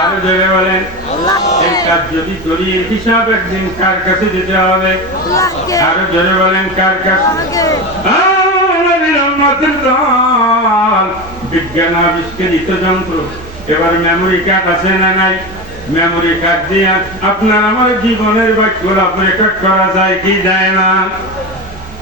আরো জোরে বলেন। এই কাজ যদি করি, হিসাব একদিন কার কাছে দিতে হবে? আরো জোরে বলেন, কার কাছে? বিজ্ঞান আবিষ্কৃত যন্ত্র। এবার মেমোরি কার্ড আছে না নাই? মেমোরি কার্ড দিয়ে আপনার আমার জীবনের বাক্যগুলো রেকর্ড করা যায় কি যায় না?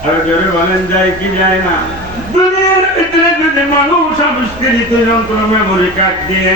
আর জোরে বলেন, যায় কি যায় না? দুনিয়ার ভিতরে যদি মানুষ আবিষ্কৃত যন্ত্র মেমোরি কার্ড দিয়ে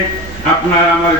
আপনার আমার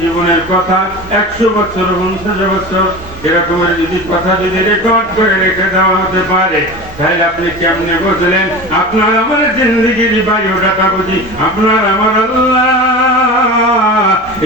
জীবনের কথা 100 বছর 50 বছর এরকমের যদি কথা যদি রেকর্ড করে রেখে দেওয়া হতে পারে, তাহলে আপনি কেমনে বুঝলেন আপনার আমার জিন্দগির বায়োডাটা বুঝি আপনার আমার আল্লাহ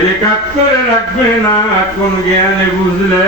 রেকর্ড করে রাখবে না? কোন জ্ঞানে বুঝলে?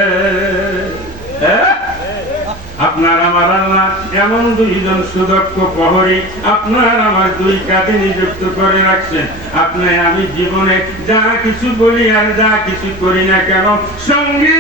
আপনার আমার আল্লাহ এমন 2 জন সুদক্ষ প্রহরী আপনার আমার 2 কাঁধে নিযুক্ত করে রাখছেন। আপনি আমি জীবনে যা কিছু বলি আর যা কিছু করি না কেন, সঙ্গে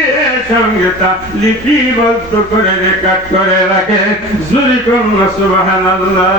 সঙ্গে তা লিপিবদ্ধ করে রেকর্ড করে রাখে। জোরে করুন সুবহানাল্লাহ।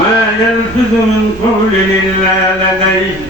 মা ইয়ালফিযু মিন কওলিন ইল্লা লাদাইহি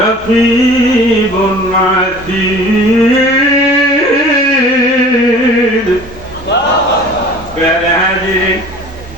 রাকীবুন আতীদ।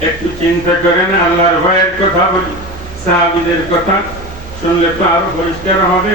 একটু চিন্তা করেন, আল্লাহর ভয়ের কথা বলি। সাহাবীদের কথা শুনলে তো আরো পরিষ্কার হবে।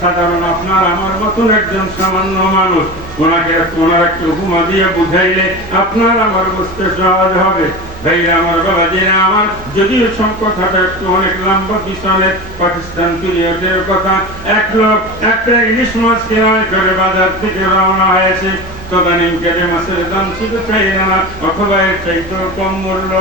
সাধারণ আপনার আমার মতন একজন সামান্য মানুষ, ওনারা একটু উপমা দিয়ে বুঝাইলে আপনার আমার বুঝতে সহজ হবে। ভাইরা আমার, বাবাজিরা আমার, যদিও সব কথাটা একটু অনেক লম্বা পিছনের পাকিস্তান পিরিয়ডের কথা। এক লোক একটা ইলিশ মাছ কেনায় করে বাজার থেকে রওনা হয়েছে। তদানীম কেটে মাছের দাম ছিল 4 আনা, অথবা এর চাইতেও কম মূল্য,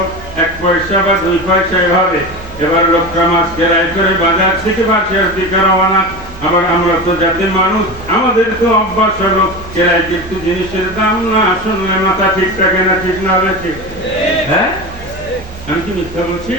1 পয়সা বা 2 পয়সায় হবে। এবার লোকটা মাছ কেরাই করে বাজার থেকে বাসার দিকে রওনা। আবার আমরা তো জাতির মানুষ, আমাদের তো অভ্যাস হলো কেরাই কিন্তু জিনিসের দাম না শুনলে মাথা ঠিক থাকে না। ঠিক না? ঠিক? হ্যাঁ, আমি কি মিথ্যা বলছি?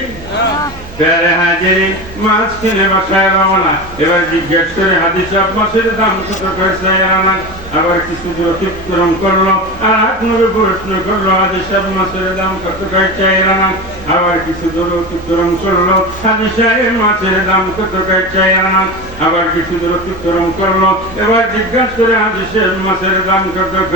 প্যারে হাজিরি মাছ কিনে বাসায় রওনা। এবার জিজ্ঞেস করে হাদিস মাছের দাম কত করে? 4 আনা। আবার কিছু দূর অতিক্রম করলো, আর আপনাকে প্রশ্ন করলো হাদিস মাছের দাম কত করে? 4 আনা। আবার কিছু দূর অতিক্রম করলো, হাদিস মাছের দাম কত করে? 4 আনা। আবার কিছু দূর অতিক্রম করলো, এবার জিজ্ঞাসা করে হাদিস মাছের দাম কত?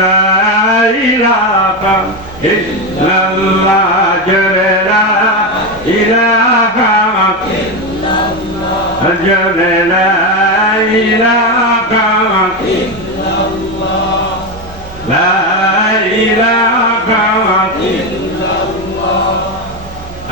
লা ইলাহা ইল্লাল্লাহ, জোরে লা ইলাহা ইল্লাল্লাহ, জোরে লা ইলাহা ইল্লাল্লাহ, লা ইলাহা ইল্লাল্লাহ।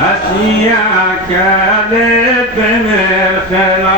আসিয়া কালে প্রেমের খেলা,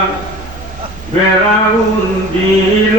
ফেরাউন দিল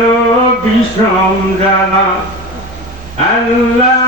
বিষম জ্বালা। আল্লাহ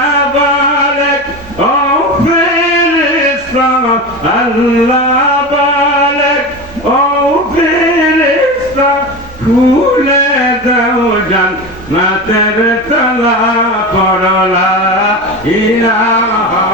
ইলাহা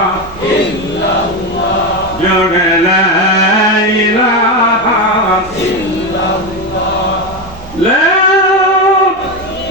ইল্লাল্লাহ জোরে লা ইলাহা ইল্লাল্লাহ লা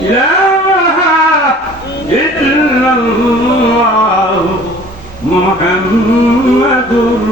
ইলাহা ইল্লাল্লাহ মুহাম্মাদুর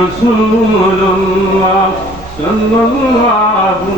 রাসূলুল্লাহ সাল্লাল্লাহু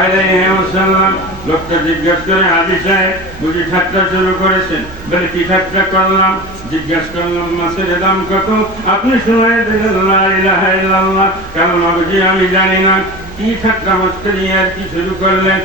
আলাইহি ওয়াসাল্লাম। লোকটা জিজ্ঞাসা করে হাজী সাহেব বুঝি ঠাট্টা শুরু করেছেন? বলে কি ঠাট্টা করলাম? জিজ্ঞাসা করলাম মাছের দাম কত? আপনি শোনায় দিলেন লা ইলাহা ইল্লাল্লাহ। কারণ বুঝি আমি জানি না। কি ঠাট্টা মস্করি আর কি শুরু করলেন?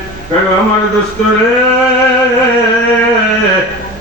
আমার দোস্ত রে,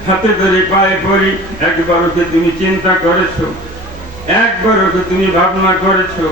হাতে ধরে পায়ে পড়ি, একবারও কি তুমি চিন্তা করেছো? একবারও কি তুমি ভাবনা করেছো?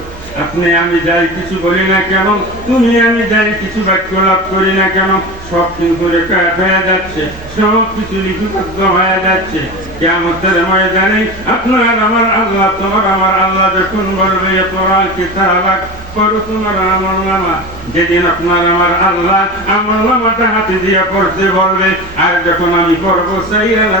আপনি আমি যাই কিছু বলি না কেন, তুমি আমি যাই কিছু বাক্য লাভ করি না কেন, সব কিন্তু রেকর্ড হয়ে যাচ্ছে, সব কিছু লিপিবদ্ধ হয়ে যাচ্ছে। কিয়ামতের ময়দানে আপনার আমার আল্লাহ, তোমার আমার আল্লাহ যখন বলবে কোরআন কিতাবাক পড়ো তোমার আমলনামা, যেদিন আপনার আমার আল্লাহ আমলনামাটা হাতে দিয়ে পড়তে বলবে, আর যখন আমি পড়বো সাইরানা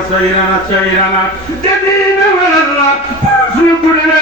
সাইরানা সাইরানা, যেদিন আমার আল্লাহ প্রশ্ন করবে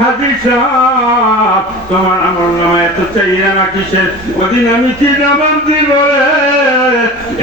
হাজী সাহেব তোমার আমলনামা এত সাইরানা কিসের, ওদিন আমি কি জবাব দিব?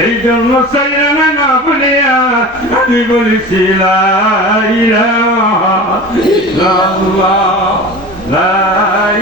এই জন্য সাইরানা না বলিয়া আমি বলেছি লা ইলাহা ইল্লাল্লাহ লা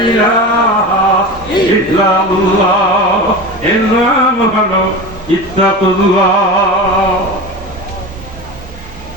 ইলাহা ইল্লাল্লাহ। এর নাম হলো ইত্তাকুল্লাহ।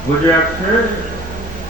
বুঝে আসছে?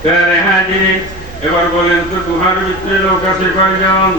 প্যারে হাজির, এবার বলেন তো গুহার ভিতরে লোক আছে কয়জন?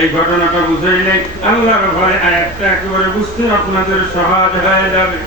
এই ঘটনাটা বুঝাইলে আল্লাহর ভয় আয়াতটা একেবারে বুঝতে আপনাদের সহজ হয়ে যাবে।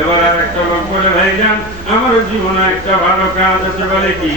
এবার আর একটা লোক বলে ভাইজান আমার জীবনে একটা ভালো কাজ আছে। বলে কি?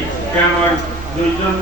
আমার দুইজন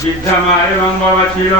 বৃদ্ধা মা এবং বাবা ছিল,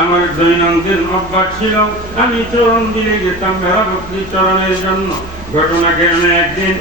আমার দৈনন্দিন অভ্যাস ছিল আমি চরণ দিলে যেতাম ভেড়া বকরি চরণের জন্য। ঘটনা কেমন, একদিন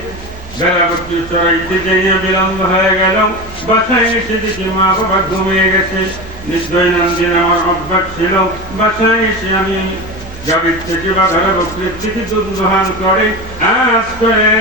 ভেড়া বকরি চড়াইতে যাইয়া বিলম্ব হয়ে গেল, বাসায় এসে দেখি মা বাবা ঘুমিয়ে গেছে। দৈনন্দিন আমার অভ্যাস ছিল বাসায় এসে আমি গাভীর থেকে বা ভেড়া বকরির থেকে দুধ দোহান করে আজ করে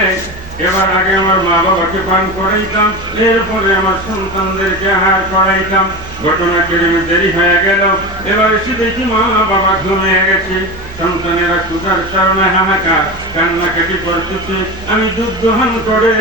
এবার আগে আমার মা বাবাকে পান করাইতাম, এরপরে আমার সন্তানদেরকে আহার করাইতাম। ঘটনা কেরমে দেরি হয়ে গেল, এবার এসে দেখি মা বাবা ঘুমিয়ে গেছে। সন্তানেরা ক্ষুধার কারণে হাহাকার কান্নাকাটি করতেছে। আমি দুধ দোহান করে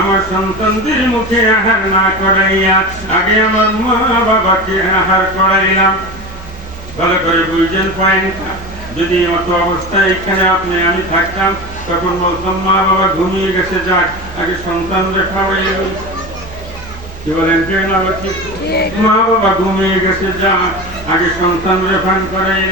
আমার সন্তানদের মুখে আহার না করাইয়া আগে আমার মা বাবাকে আহার করাইলাম। ভালো করে বুঝছেন পয়েন্টটা? যদি মতো অবস্থায় এখানে আপনি আমি থাকতাম তখন বলতাম মা বাবা ঘুমিয়ে গেছে, যাক আগে সন্তানদের খাওয়াই। কি বলেন? মা বাবা ঘুমিয়ে গেছে, যাক আগে সন্তানদের পান করাই।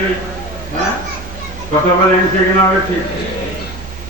হ্যাঁ, কথা বলেন ঠিক না ঠিক?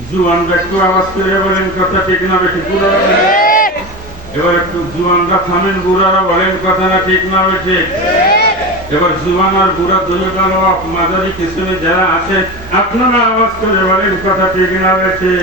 জুয়ানরা একটু আওয়াজ করে বলেন কথা ঠিক না ঠিক? এবার একটু জুয়ানরা থামেন, বুড়ারা বলেন কথা না ঠিক না ঠিক? এবার জুয়ান আর বুড়া দুই দল মাঝারি কিসিমে যারা আছে আপনারা আওয়াজ করে বলেন কথা ঠিক না বেছে?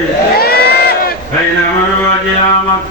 ভাই না আমার বাজে আমার।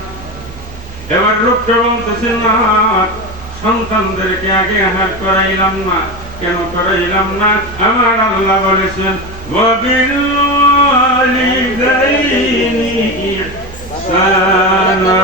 এবার লোকটা বলতেছেন না সন্তানদেরকে আগে আহার করাইলাম না। কেন করাইলাম না? আমার আল্লাহ বলেছেন ওয়াবিল ওয়ালিদাইনি ইহসানা।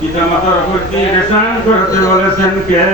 পিতামাতার উপর দিয়ে ইহসান করতে বলেছেন কে?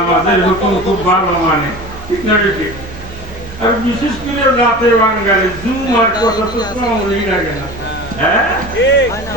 আমাদের হুকুম খুব ভালো মানে, ঠিক না ঠিক? আর বিশেষ করে রাতে বাঙালি জুম আর কথা তো কমই লাগে না। হ্যাঁ,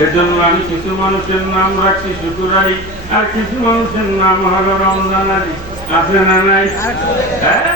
এজন্য আমি কিছু মানুষের নাম রাখছি শুকুরাই, আর কিছু মানুষের নাম হলো রমজান আলী। আছে না নাই? হ্যাঁ,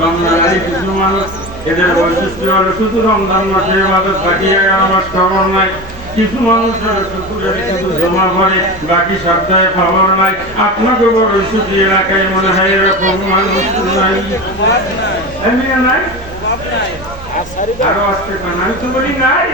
রমজান আলী কিছু মানুষ, এদের বৈশিষ্ট্য হলো শুধু রমজান মাসে ইবাদত, বাকি 11 মাস খবর নাই। কিছু মানুষের শুকুরের শুধু জমা করে, বাকি সপ্তাহে খবর নাই। আপনাকে বড় ছুটি এলাকায় মনে হয় এরকম মানুষ নাই? নাই, আরো আসতে পারেন। আমি তো বলি নাই।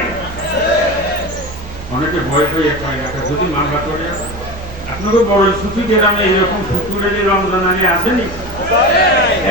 অনেকে ভয় পেয়ে এলাকা যদি মামলা করে আপনাকে বড় ছুটি গ্রামে এইরকম শুকুরের রমজান আলী আসেনি?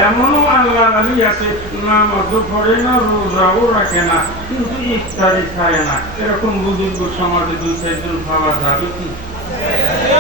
এমনও আল্লাহ আলী আছে নামাজও পড়ে না, রোজাও রাখে না, কিন্তু ইফতারি খায় না। এরকম বুজুর্গ সমাজে 2-4 জন পাওয়া যাবে কি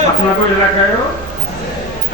আপনাদের এলাকায়ও?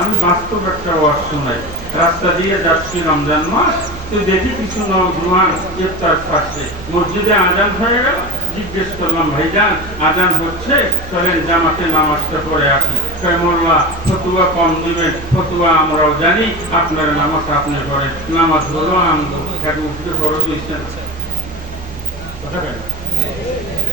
আমি বাস্তব একটা ওয়াজ শোনাই। রাস্তা দিয়ে যাচ্ছি রমজান মাস, তো দেখি কিছু নওজোয়ান ইফতার খাচ্ছে। মসজিদে আজান হয়ে গেল, জিজ্ঞেস করলাম ভাইজান আজান হচ্ছে, চলেন জামাতে নামাজটা পড়ে আসি। মোল্লা ফতুয়া কম দিবেন, ফতুয়া আমরাও জানি, আপনার নামাজ আপনি করেন, নামাজ হলো আমগো খেতে উঠতে খরচ হয়েছে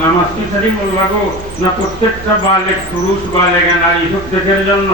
নামাজ কি খালি মোল্লা গো না প্রত্যেকটা বালেক পুরুষ বালেগা নারী প্রত্যেকের জন্য?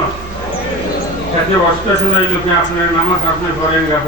সাথে অষ্টা শোনাই লোকে আপনার নামাজ আপনি করেন গা,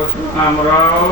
আমরাও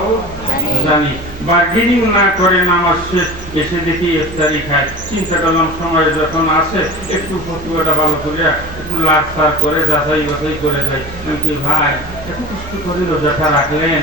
জানি। বার্গেনিং না করে নামাজ শেষ এসে দেখি ইফতারি খায়। চিন্তা করলাম সময় যখন আসে একটু ফতুয়াটা ভালো করে একটু লাট সার করে যাচাই বাছাই করে যাই। কি ভাই এত কষ্ট করে রোজাটা রাখলেন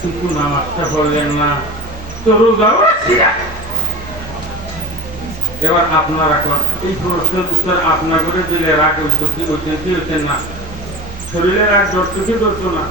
কিন্তু নামাজটা পড়লেন না, তো রোজাও রাখছি না। এবার আপনারা কোন এই প্রশ্নের উত্তর আপনা করে দিলে রাগ হইতো কি হইতেন কি হইতেন না? শরীরে রাগ ধরতো কি ধরতো না?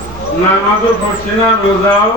নামাজও পড়ছে না, রোজাও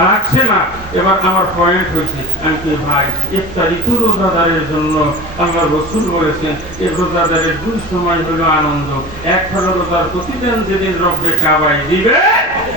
রাখছে না। এবার আমার পয়েন্ট হয়েছে আমি কি ভাই ইফতারি তো রোজাদারের জন্য। আল্লাহ রাসূল বলেছেন এই রোজাদারের দুই সময় হলো আনন্দ। এক হলো রোজার প্রতিদিন যেদিন রব্বে কাবায় দিবে,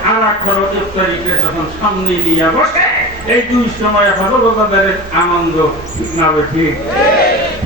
আর এক হলো ইফতারিকে যখন সামনে নিয়ে বসে, এই দুই সময় হলো রোজাদারের আনন্দ। না ঠিক?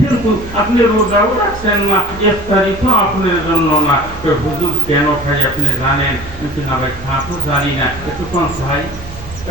কিন্তু আপনি রোজাও রাখছেন না, ইফতারি তো আপনার জন্য না। তো হুজুর কেন খাই আপনি জানেন? কিন্তু না ভাই খা তো জানি না, একটু কম খাই।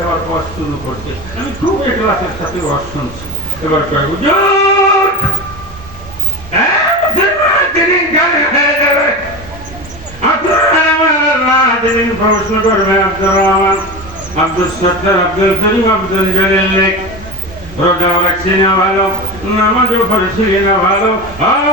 এবার ওয়াজ শুরু করছে, আমি খুব এখলাসের সাথে ওয়াজ শুনছি। এবার কয় হুজুর প্রশ্ন করবে আব্দুর রহমান, আব্দুল সত্তার, আব্দুল করিম, আব্দুল জলিল লেখ রোজাও রাখছি না ভালো, নামাজও পড়েছিলি না ভালো,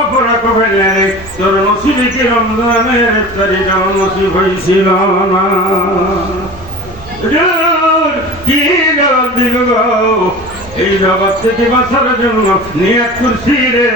অপরাধ ফেললে রে তোর নসিবে কি রমজানের ইফতারিটাও নসিব হয়েছিল না। কি জবাব দিব গো? এই জগৎ থেকে বাঁচার জন্য নিয়াত করছি রে,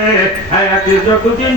হায়াতে যতদিন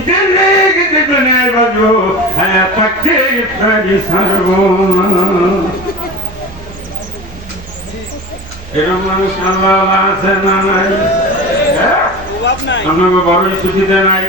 দুনিয়ায় বাঁচবো হায়াত থাকতে ইফতারি ছাড়বো না। এরকম মানুষ আল্লাহ আছে না নাই? আপনাকে বড়ই ছুটিতে নাই।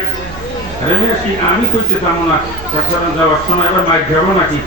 আমি করতে চাবো না, তারপরে যাওয়ার সময় এবার মাইক যাবো নাকি?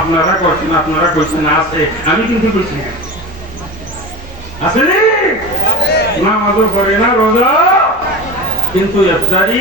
আপনারা করছেন, আপনারা কইছেন আছে, আমি কিন্তু কইছি আছে নামাজও করে না, রোজা কিন্তু ইফতারি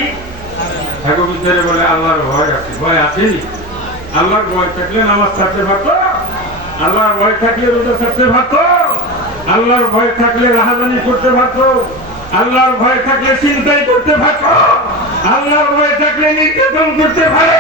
ঠাকুর ভিতরে বলে আল্লাহর ভয় আছে। ভয় আসেনি? আল্লাহর ভয় থাকলে নামাজ ছাড়তে পারতো, আল্লাহর ভয় থাকলে রোজা ছাড়তে পারতো, আল্লাহর ভয় থাকলে রাহাজানি করতে পারতো, আল্লাহর ভয় থাকলে চিন্তাই করতে পারতো, আল্লাহর ভয় থাকলে নির্যাতন করতে পারে,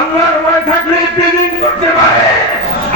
আল্লাহর ভয় থাকলে ট্রেনিং করতে পারে,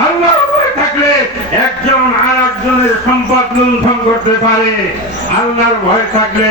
আল্লাহর ভয় থাকলে একজন আর একজনের সম্পদ লুণ্ঠন করতে পারে, আল্লাহর ভয় থাকলে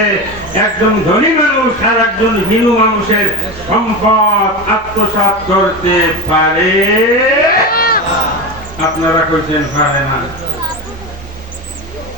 একজন ধনী মানুষ আর একজন হিন্দু মানুষের সম্পদ আত্মসাৎ করতে পারে। আপনারা কইছেন পারে না।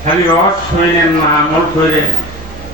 খালি অস হইলেন না, আমল করেন।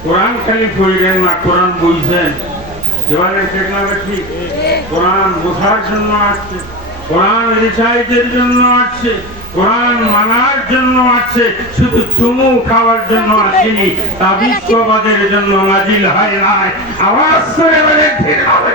কোরআন খালি পড়লেন না, কোরআন বুঝছেন। এবারে ঠিক কোরআন বোঝার জন্য আসছে, কোরআন রিসাইটের জন্য আসছে, কোরআন মানার জন্য আসছে, শুধু চুমু খাওয়ার জন্য আসেনি, তাবিজবাদের জন্য নাজিল হয় নাই। আওয়াজ করে বলে ঠিক হবে।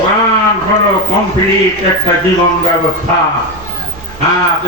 কোরআন হলো কমপ্লিট একটা জীবন ব্যবস্থা।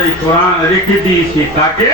এই কোরআন রেখে দিয়েছি তাকে,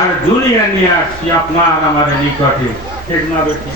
আর দুনিয়া নিয়ে আসছি আপনার আমার নিকটে। ঠিক না বেশি?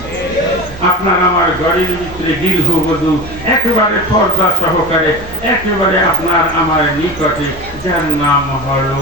আপনার আমার ঘরের ভিতরে গৃহবধূ একেবারে পর্দা সহকারে একেবারে আপনার আমার নিকটে, যার নাম হলো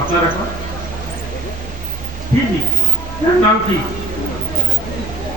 আপনারা টিভি। যার নাম কি?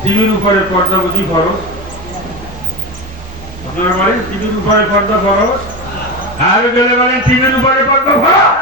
টিভির উপরে পর্দা বুঝি ফরজ? আপনারা বলেন টিভির উপরে পর্দা ফরজ? আর গেলে বলেন টিভির উপরে পর্দা ফরজ?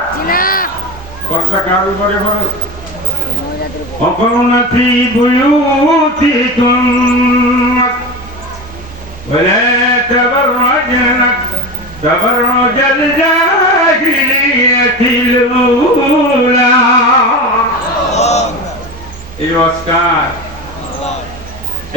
পর্দা কার উপরে ফরজ? وقرن في بيوتكم ولا تبرجن تبرج الجاهلية الأولى। এই অস্কার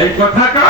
এই কথাটা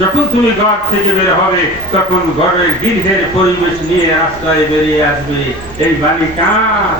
যখন তুমি ঘর থেকে বের হবে তখন ঘরের গৃহের পরিবেশ নিয়ে রাস্তায় বেরিয়ে আসবে। এই বাণী কার?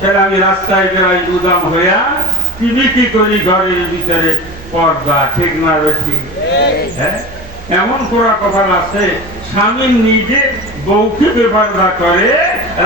তাহলে আমি রাস্তায় বেড়াই উদাম হইয়া টিভি কি করি ঘরের ভিতরে পর্দা। ঠিক না ঠিক? হ্যাঁ, এমন করা কপাল আছে স্বামী নিজে বউকে বেপরদা করে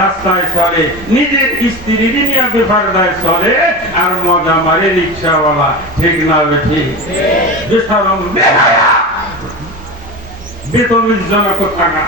রাস্তায় চলে, নিজের স্ত্রী নিয়ে বেপরদায় চলে, আর মজা মারে রিক্সাওয়ালা। ঠিক না বেঠি? বেশরম বেহায়া বেতনজনক থাকা,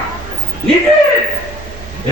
নিজের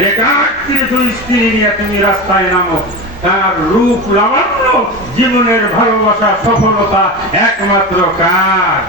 রেখাকৃত স্ত্রী নিয়ে তুমি রাস্তায় নামো, তার রূপ লাবণ্য, জীবনের ভালোবাসা সফলতা একমাত্র কার?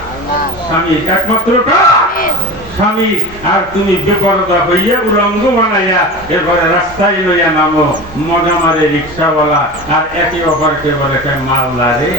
স্বামী। একমাত্র কার? স্বামী। আর তুমি বেপরদা হইয়া উলঙ্গ বানাইয়া এরপরে রাস্তায় লইয়া নামো, মজা মারে রিক্সাওয়ালা, আর একে অপরকে বলে মালদা রে।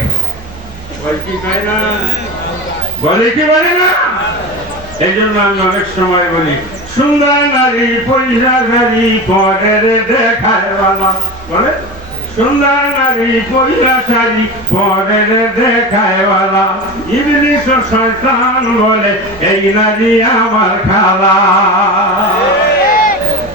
বলে কি পায় না? বলে কি বলে না? এই জন্য আমি অনেক সময় বলি, সুন্দর নারী পয়সা শাড়ি পরের দেখায় বালা। বলে সুন্দর নারী পয়সা শাড়ি পরের দেখায় বালা, ইবলিস শয়তান বলে এই নারী আমার খালা।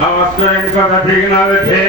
আওয়াজ করেন, কথা ঠিক না বেঠে?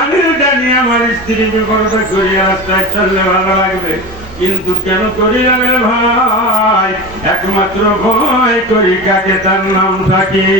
আমি জানি আমার স্ত্রী বিপরীত করিয়া রাস্তায় চললে ভালো লাগবে, কিন্তু কেন করি জানেন ভাই? একমাত্র ভয় করি কাকে, তার নাম থাকি।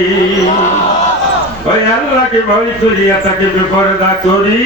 ওই আল্লাহকে ভয় করিয়া তাকে বেপরদা করি,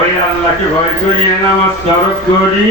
ওই আল্লাহকে ভয় করিয়া নামাজ তরক করি,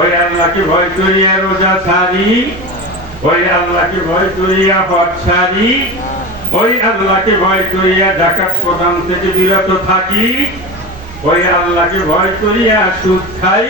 ওই আল্লাহকে ভয় করিয়া রোজা ছাড়ি, ওই আল্লাহকে ভয় করিয়া হজ ছাড়ি, ওই আল্লাহকে ভয় করিয়া যাকাত প্রদান থেকে বিরত থাকি, ওই আল্লাহকে ভয় করিয়া সুদ খাই।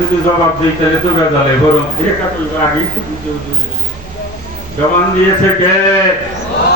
যদি জবাব দিতে তো বেজালে বরং আগেই তো জবান দিয়েছে কে?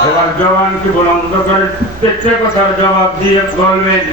এবার জবানকে বন্ধ করে প্রত্যেকটা কথার জবাব দিয়ে বলবেন,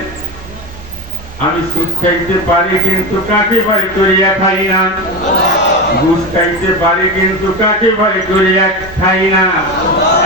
আমি সুদ খাইতে পারি কিন্তু কাকে ভয় করিয়া খাই না, ঘুষ খাইতে পারি কিন্তু কাকে ভয় করিয়া খাই না।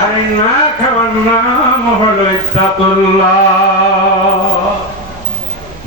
আরে না খাওয়ার নাম হলো ইত্তাকুল্লাহ।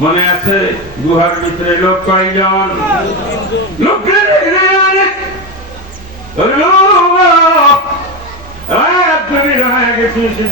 মনে আছে গুহার ভিতরে লোক কয়জন?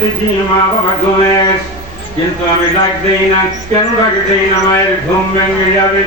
দেখি মা বাবা ঘুমে, কিন্তু আমি ডাক দেই না। কেন ডাক দেই না? মায়ের ঘুম ভেঙে যাবে,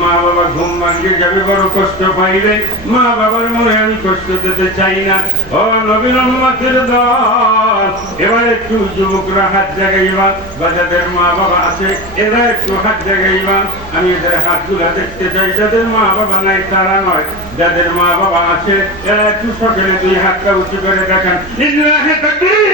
মা বাবা ঘুম ভাঙিয়ে যাবে, বড় কষ্ট পাইবে। মা বাবার মনে আমি কষ্ট দিতে চাই না। ও নবীর উম্মতের দল, এবার একটু যুবকরা হাত জাগাইবা, বা যাদের মা বাবা আছে এরা একটু হাত জাগাইবা। আমি এদের হাতগুলা দেখতে চাই। যাদের মা বাবা নাই তারা নয়, যাদের মা বাবা আছে এরা একটু সকালে দুই হাতটা উঁচু করে দেখান। লিল্লাহি তাকবীর।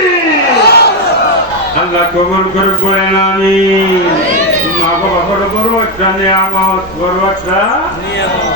আল্লাহ কবুল করুক, বলেন আমিন। মা বাবা বড় বড় একটা নিয়ামত, বড় একটা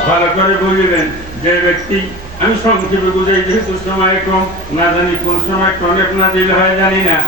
ভালো করে বুঝবেন। যে ব্যক্তি, আমি সংক্ষেপে বুঝাই যেহেতু সময় কম, না জানি কোন সময় অনেক না দিলে হয় জানি না।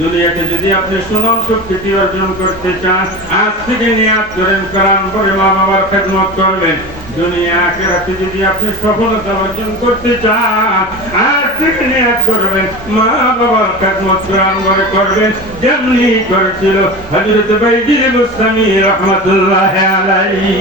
দুনিয়াতে যদি আপনি সুনাম সুখ্যাতি অর্জন করতে চান, আজ থেকে নিয়াত করেন কোরআন পড়ে মা বাবার খেদমত করবেন। দুনিয়া আখিরাতে যদি আপনি সফলতা অর্জন করতে চান, আজ থেকে নিয়াত করবেন মা বাবার খেদমত কোরআন পড়ে করবেন, যেমনি করেছিল হযরত বাইজিদ বুস্তামি রাহমাতুল্লাহ আলাইহি।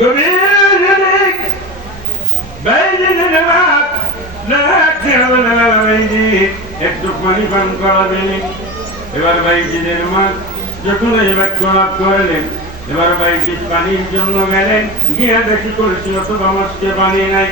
গভীর বাইজিদের বাপ একটু পানি পান করাবেন। এবার বাইজিদের মা যখন এই বাক্য লাভ করলেন, এবার বাইজিদ পানির জন্য গেলেন, গিয়া দেখি করেছি অথবা মাছকে পানি নাই।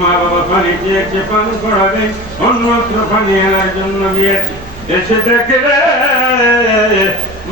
মা বাবা পানি দিয়েছে, পান করাবেন, অন্যত্র পানি আনার জন্য গিয়েছে। এসে দেখে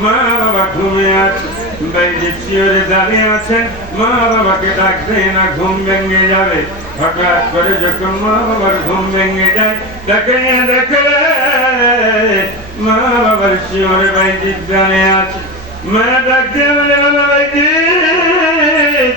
মা বাবা ঘুমে আছে, বাইজিদ শিয়রে দাঁড়িয়ে আছেন। মা বাবাকে ডাক দেয় না, ঘুম ভেঙে যাবে। হঠাৎ করে যখন মা বাবার ঘুম ভেঙে যায়, দেখে মা বাবার শিয়রে বাইজিদ দাঁড়িয়ে আছে। মা ডাক দিয়ে বলে, বাবা বাইজিদ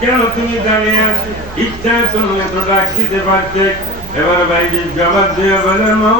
কেন তুমি দাঁড়িয়ে আছো? ইচ্ছা করলে তো ডাক দিতে পারতে। এবার বাইজিদ জবাব দিয়ে বলে, মা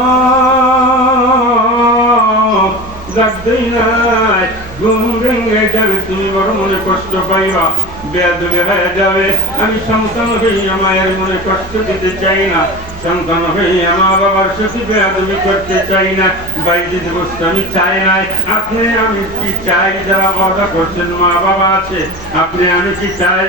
ডাক দেই নাই, ঘুম ভেঙে যাবে, তুমি বড় মনে কষ্ট পাইবা, বেয়াদবি হয়ে যাবে। আমি সন্তান হইয়া মায়ের মনে কষ্ট দিতে চাই না, সন্তান হইয়া মা বাবার সাথে বেয়াদবি করতে চাই না। বাইজিদ বুস্তামি চাই নাই। আপনি আমি কি চাই? যারা ওয়াদা করছেন মা বাবা আছে, আপনি আমি কি চাই?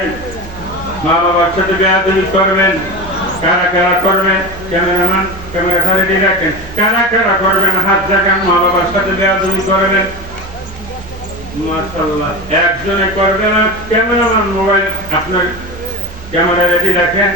মা বাবার সাথে বেয়াদবি করবেন? কারা কারা করবেন? ক্যামেরাম্যান ক্যামেরাটা রেডি রাখেন। কারা কারা করবেন? হাত জাগান। মা বাবার সাথে বেয়াদবি করবেন? মাশাআল্লাহ, একজনে করবে না। ক্যামেরাম্যান মোবাইল আপনার ক্যামেরা রেডি রাখেন।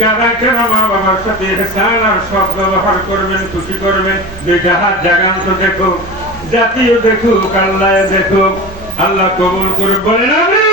কারা কারা মা বাবার সাথে ইহসান আর সৎ ব্যবহার করবেন, খুশি করবেন, দুইটা হাত জাগান তো দেখো, জাতিও দেখুক, আল্লাহ দেখুক, আল্লাহ কবুল করে বলেন আমিন।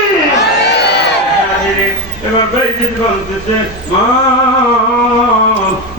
এবার বাইজিদ বলতেছে, মা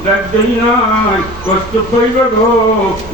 ডাকবেই নাই, কষ্ট পাইবা গো,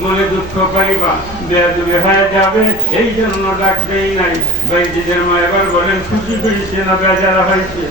মনে দুঃখ পাইবা, বেয়াদবি হয়ে যাবে, এই জন্য ডাকবেই নাই। বাইজিদের মা এবার বলেন, খুশি হয়েছে না বেজার হয়েছে?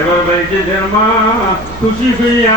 এবার বাইজিদের মা খুশি হইয়া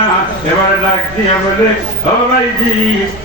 এবার ডাক দিয়া বলে, ও বাইজি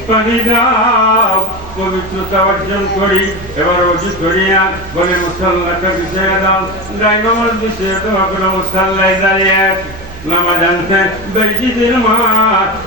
পানি দাও, পবিত্রতা অর্জন করি। এবার অজু করিয়া বলে, মুসল্লাটা বিছিয়ে দাও, গাই নামাজ বিছিয়ে দাও, আপনার মুসল্লায় দাঁড়িয়ে নামাজ আনতে। বাইজিদের মা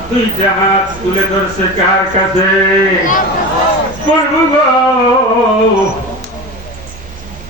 দুইটা হাত তুলে ধরছে কার কাছে? প্রভু গো।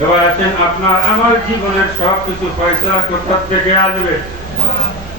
এবার আছেন, আপনার আমার জীবনের সবকিছু ফয়সালা কোথা থেকে আসবে?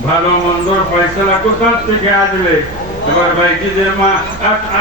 ভালো মন্দর ফয়সালা কোথা থেকে আসবে? এবার বাইজিদের মা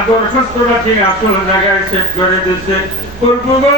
দরখাস্তটা ঠিক আসল জায়গায় সেট করে দিচ্ছে। প্রভু গো,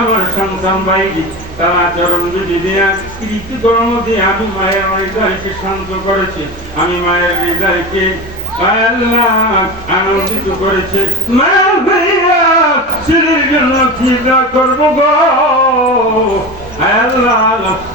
আমার সন্তান বাইজি তার আচরণ বিধি দিয়া, কৃতি কর্ম দিয়ে আমি মায়ের হৃদয়কে শান্ত করেছি, আমি মায়ের হৃদয়কে আল্লাহ আনন্দিত করেছে। মা ভাইয়া ছেলের জন্য চিন্তা করবো গো, আল্লাহ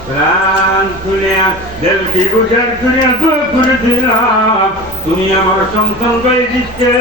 প্রাণ খুলিয়া দিলকে বুঝার করিয়া দোয়া করে দিলাম, তুমি আমার সন্তান বাইজিকে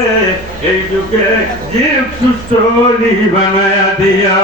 এই যুগে জীব সুস্থ বানায়া দিয়া।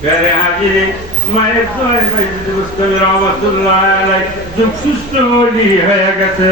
প্যারে হাজিরে মায়ের দোয়ায় বাইজিদ বুস্তামি রহমাতুল্লাহ আলাইহি যুগ সুস্থ হয়ে গেছে।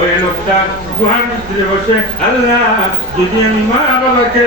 ওই লোকটা গুহার ভিতরে বসে, আল্লাহ যদি আমি মা বাবাকে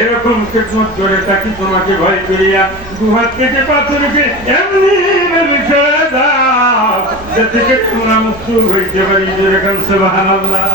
এরকম খেদমত করে থাকি, তোমাকে ভয় করিয়া গুহার থেকে পাথরকে এমনি ছেড়ে দাও, সে থেকে তোমরা মুক্ত হইতে পারি। যেরকম সুবহানাল্লাহ।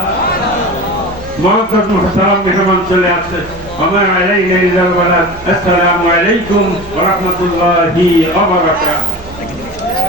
মুআজ্জাজ মুহতারাম মেহমান চলে আসছে। আমার আলাইনা ইল্লাল বালাগ। আসসালামু আলাইকুম ওয়া রাহমাতুল্লাহি ওয়া বারাকাতুহু।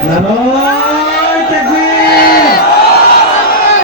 নারায়ে তাকবীর।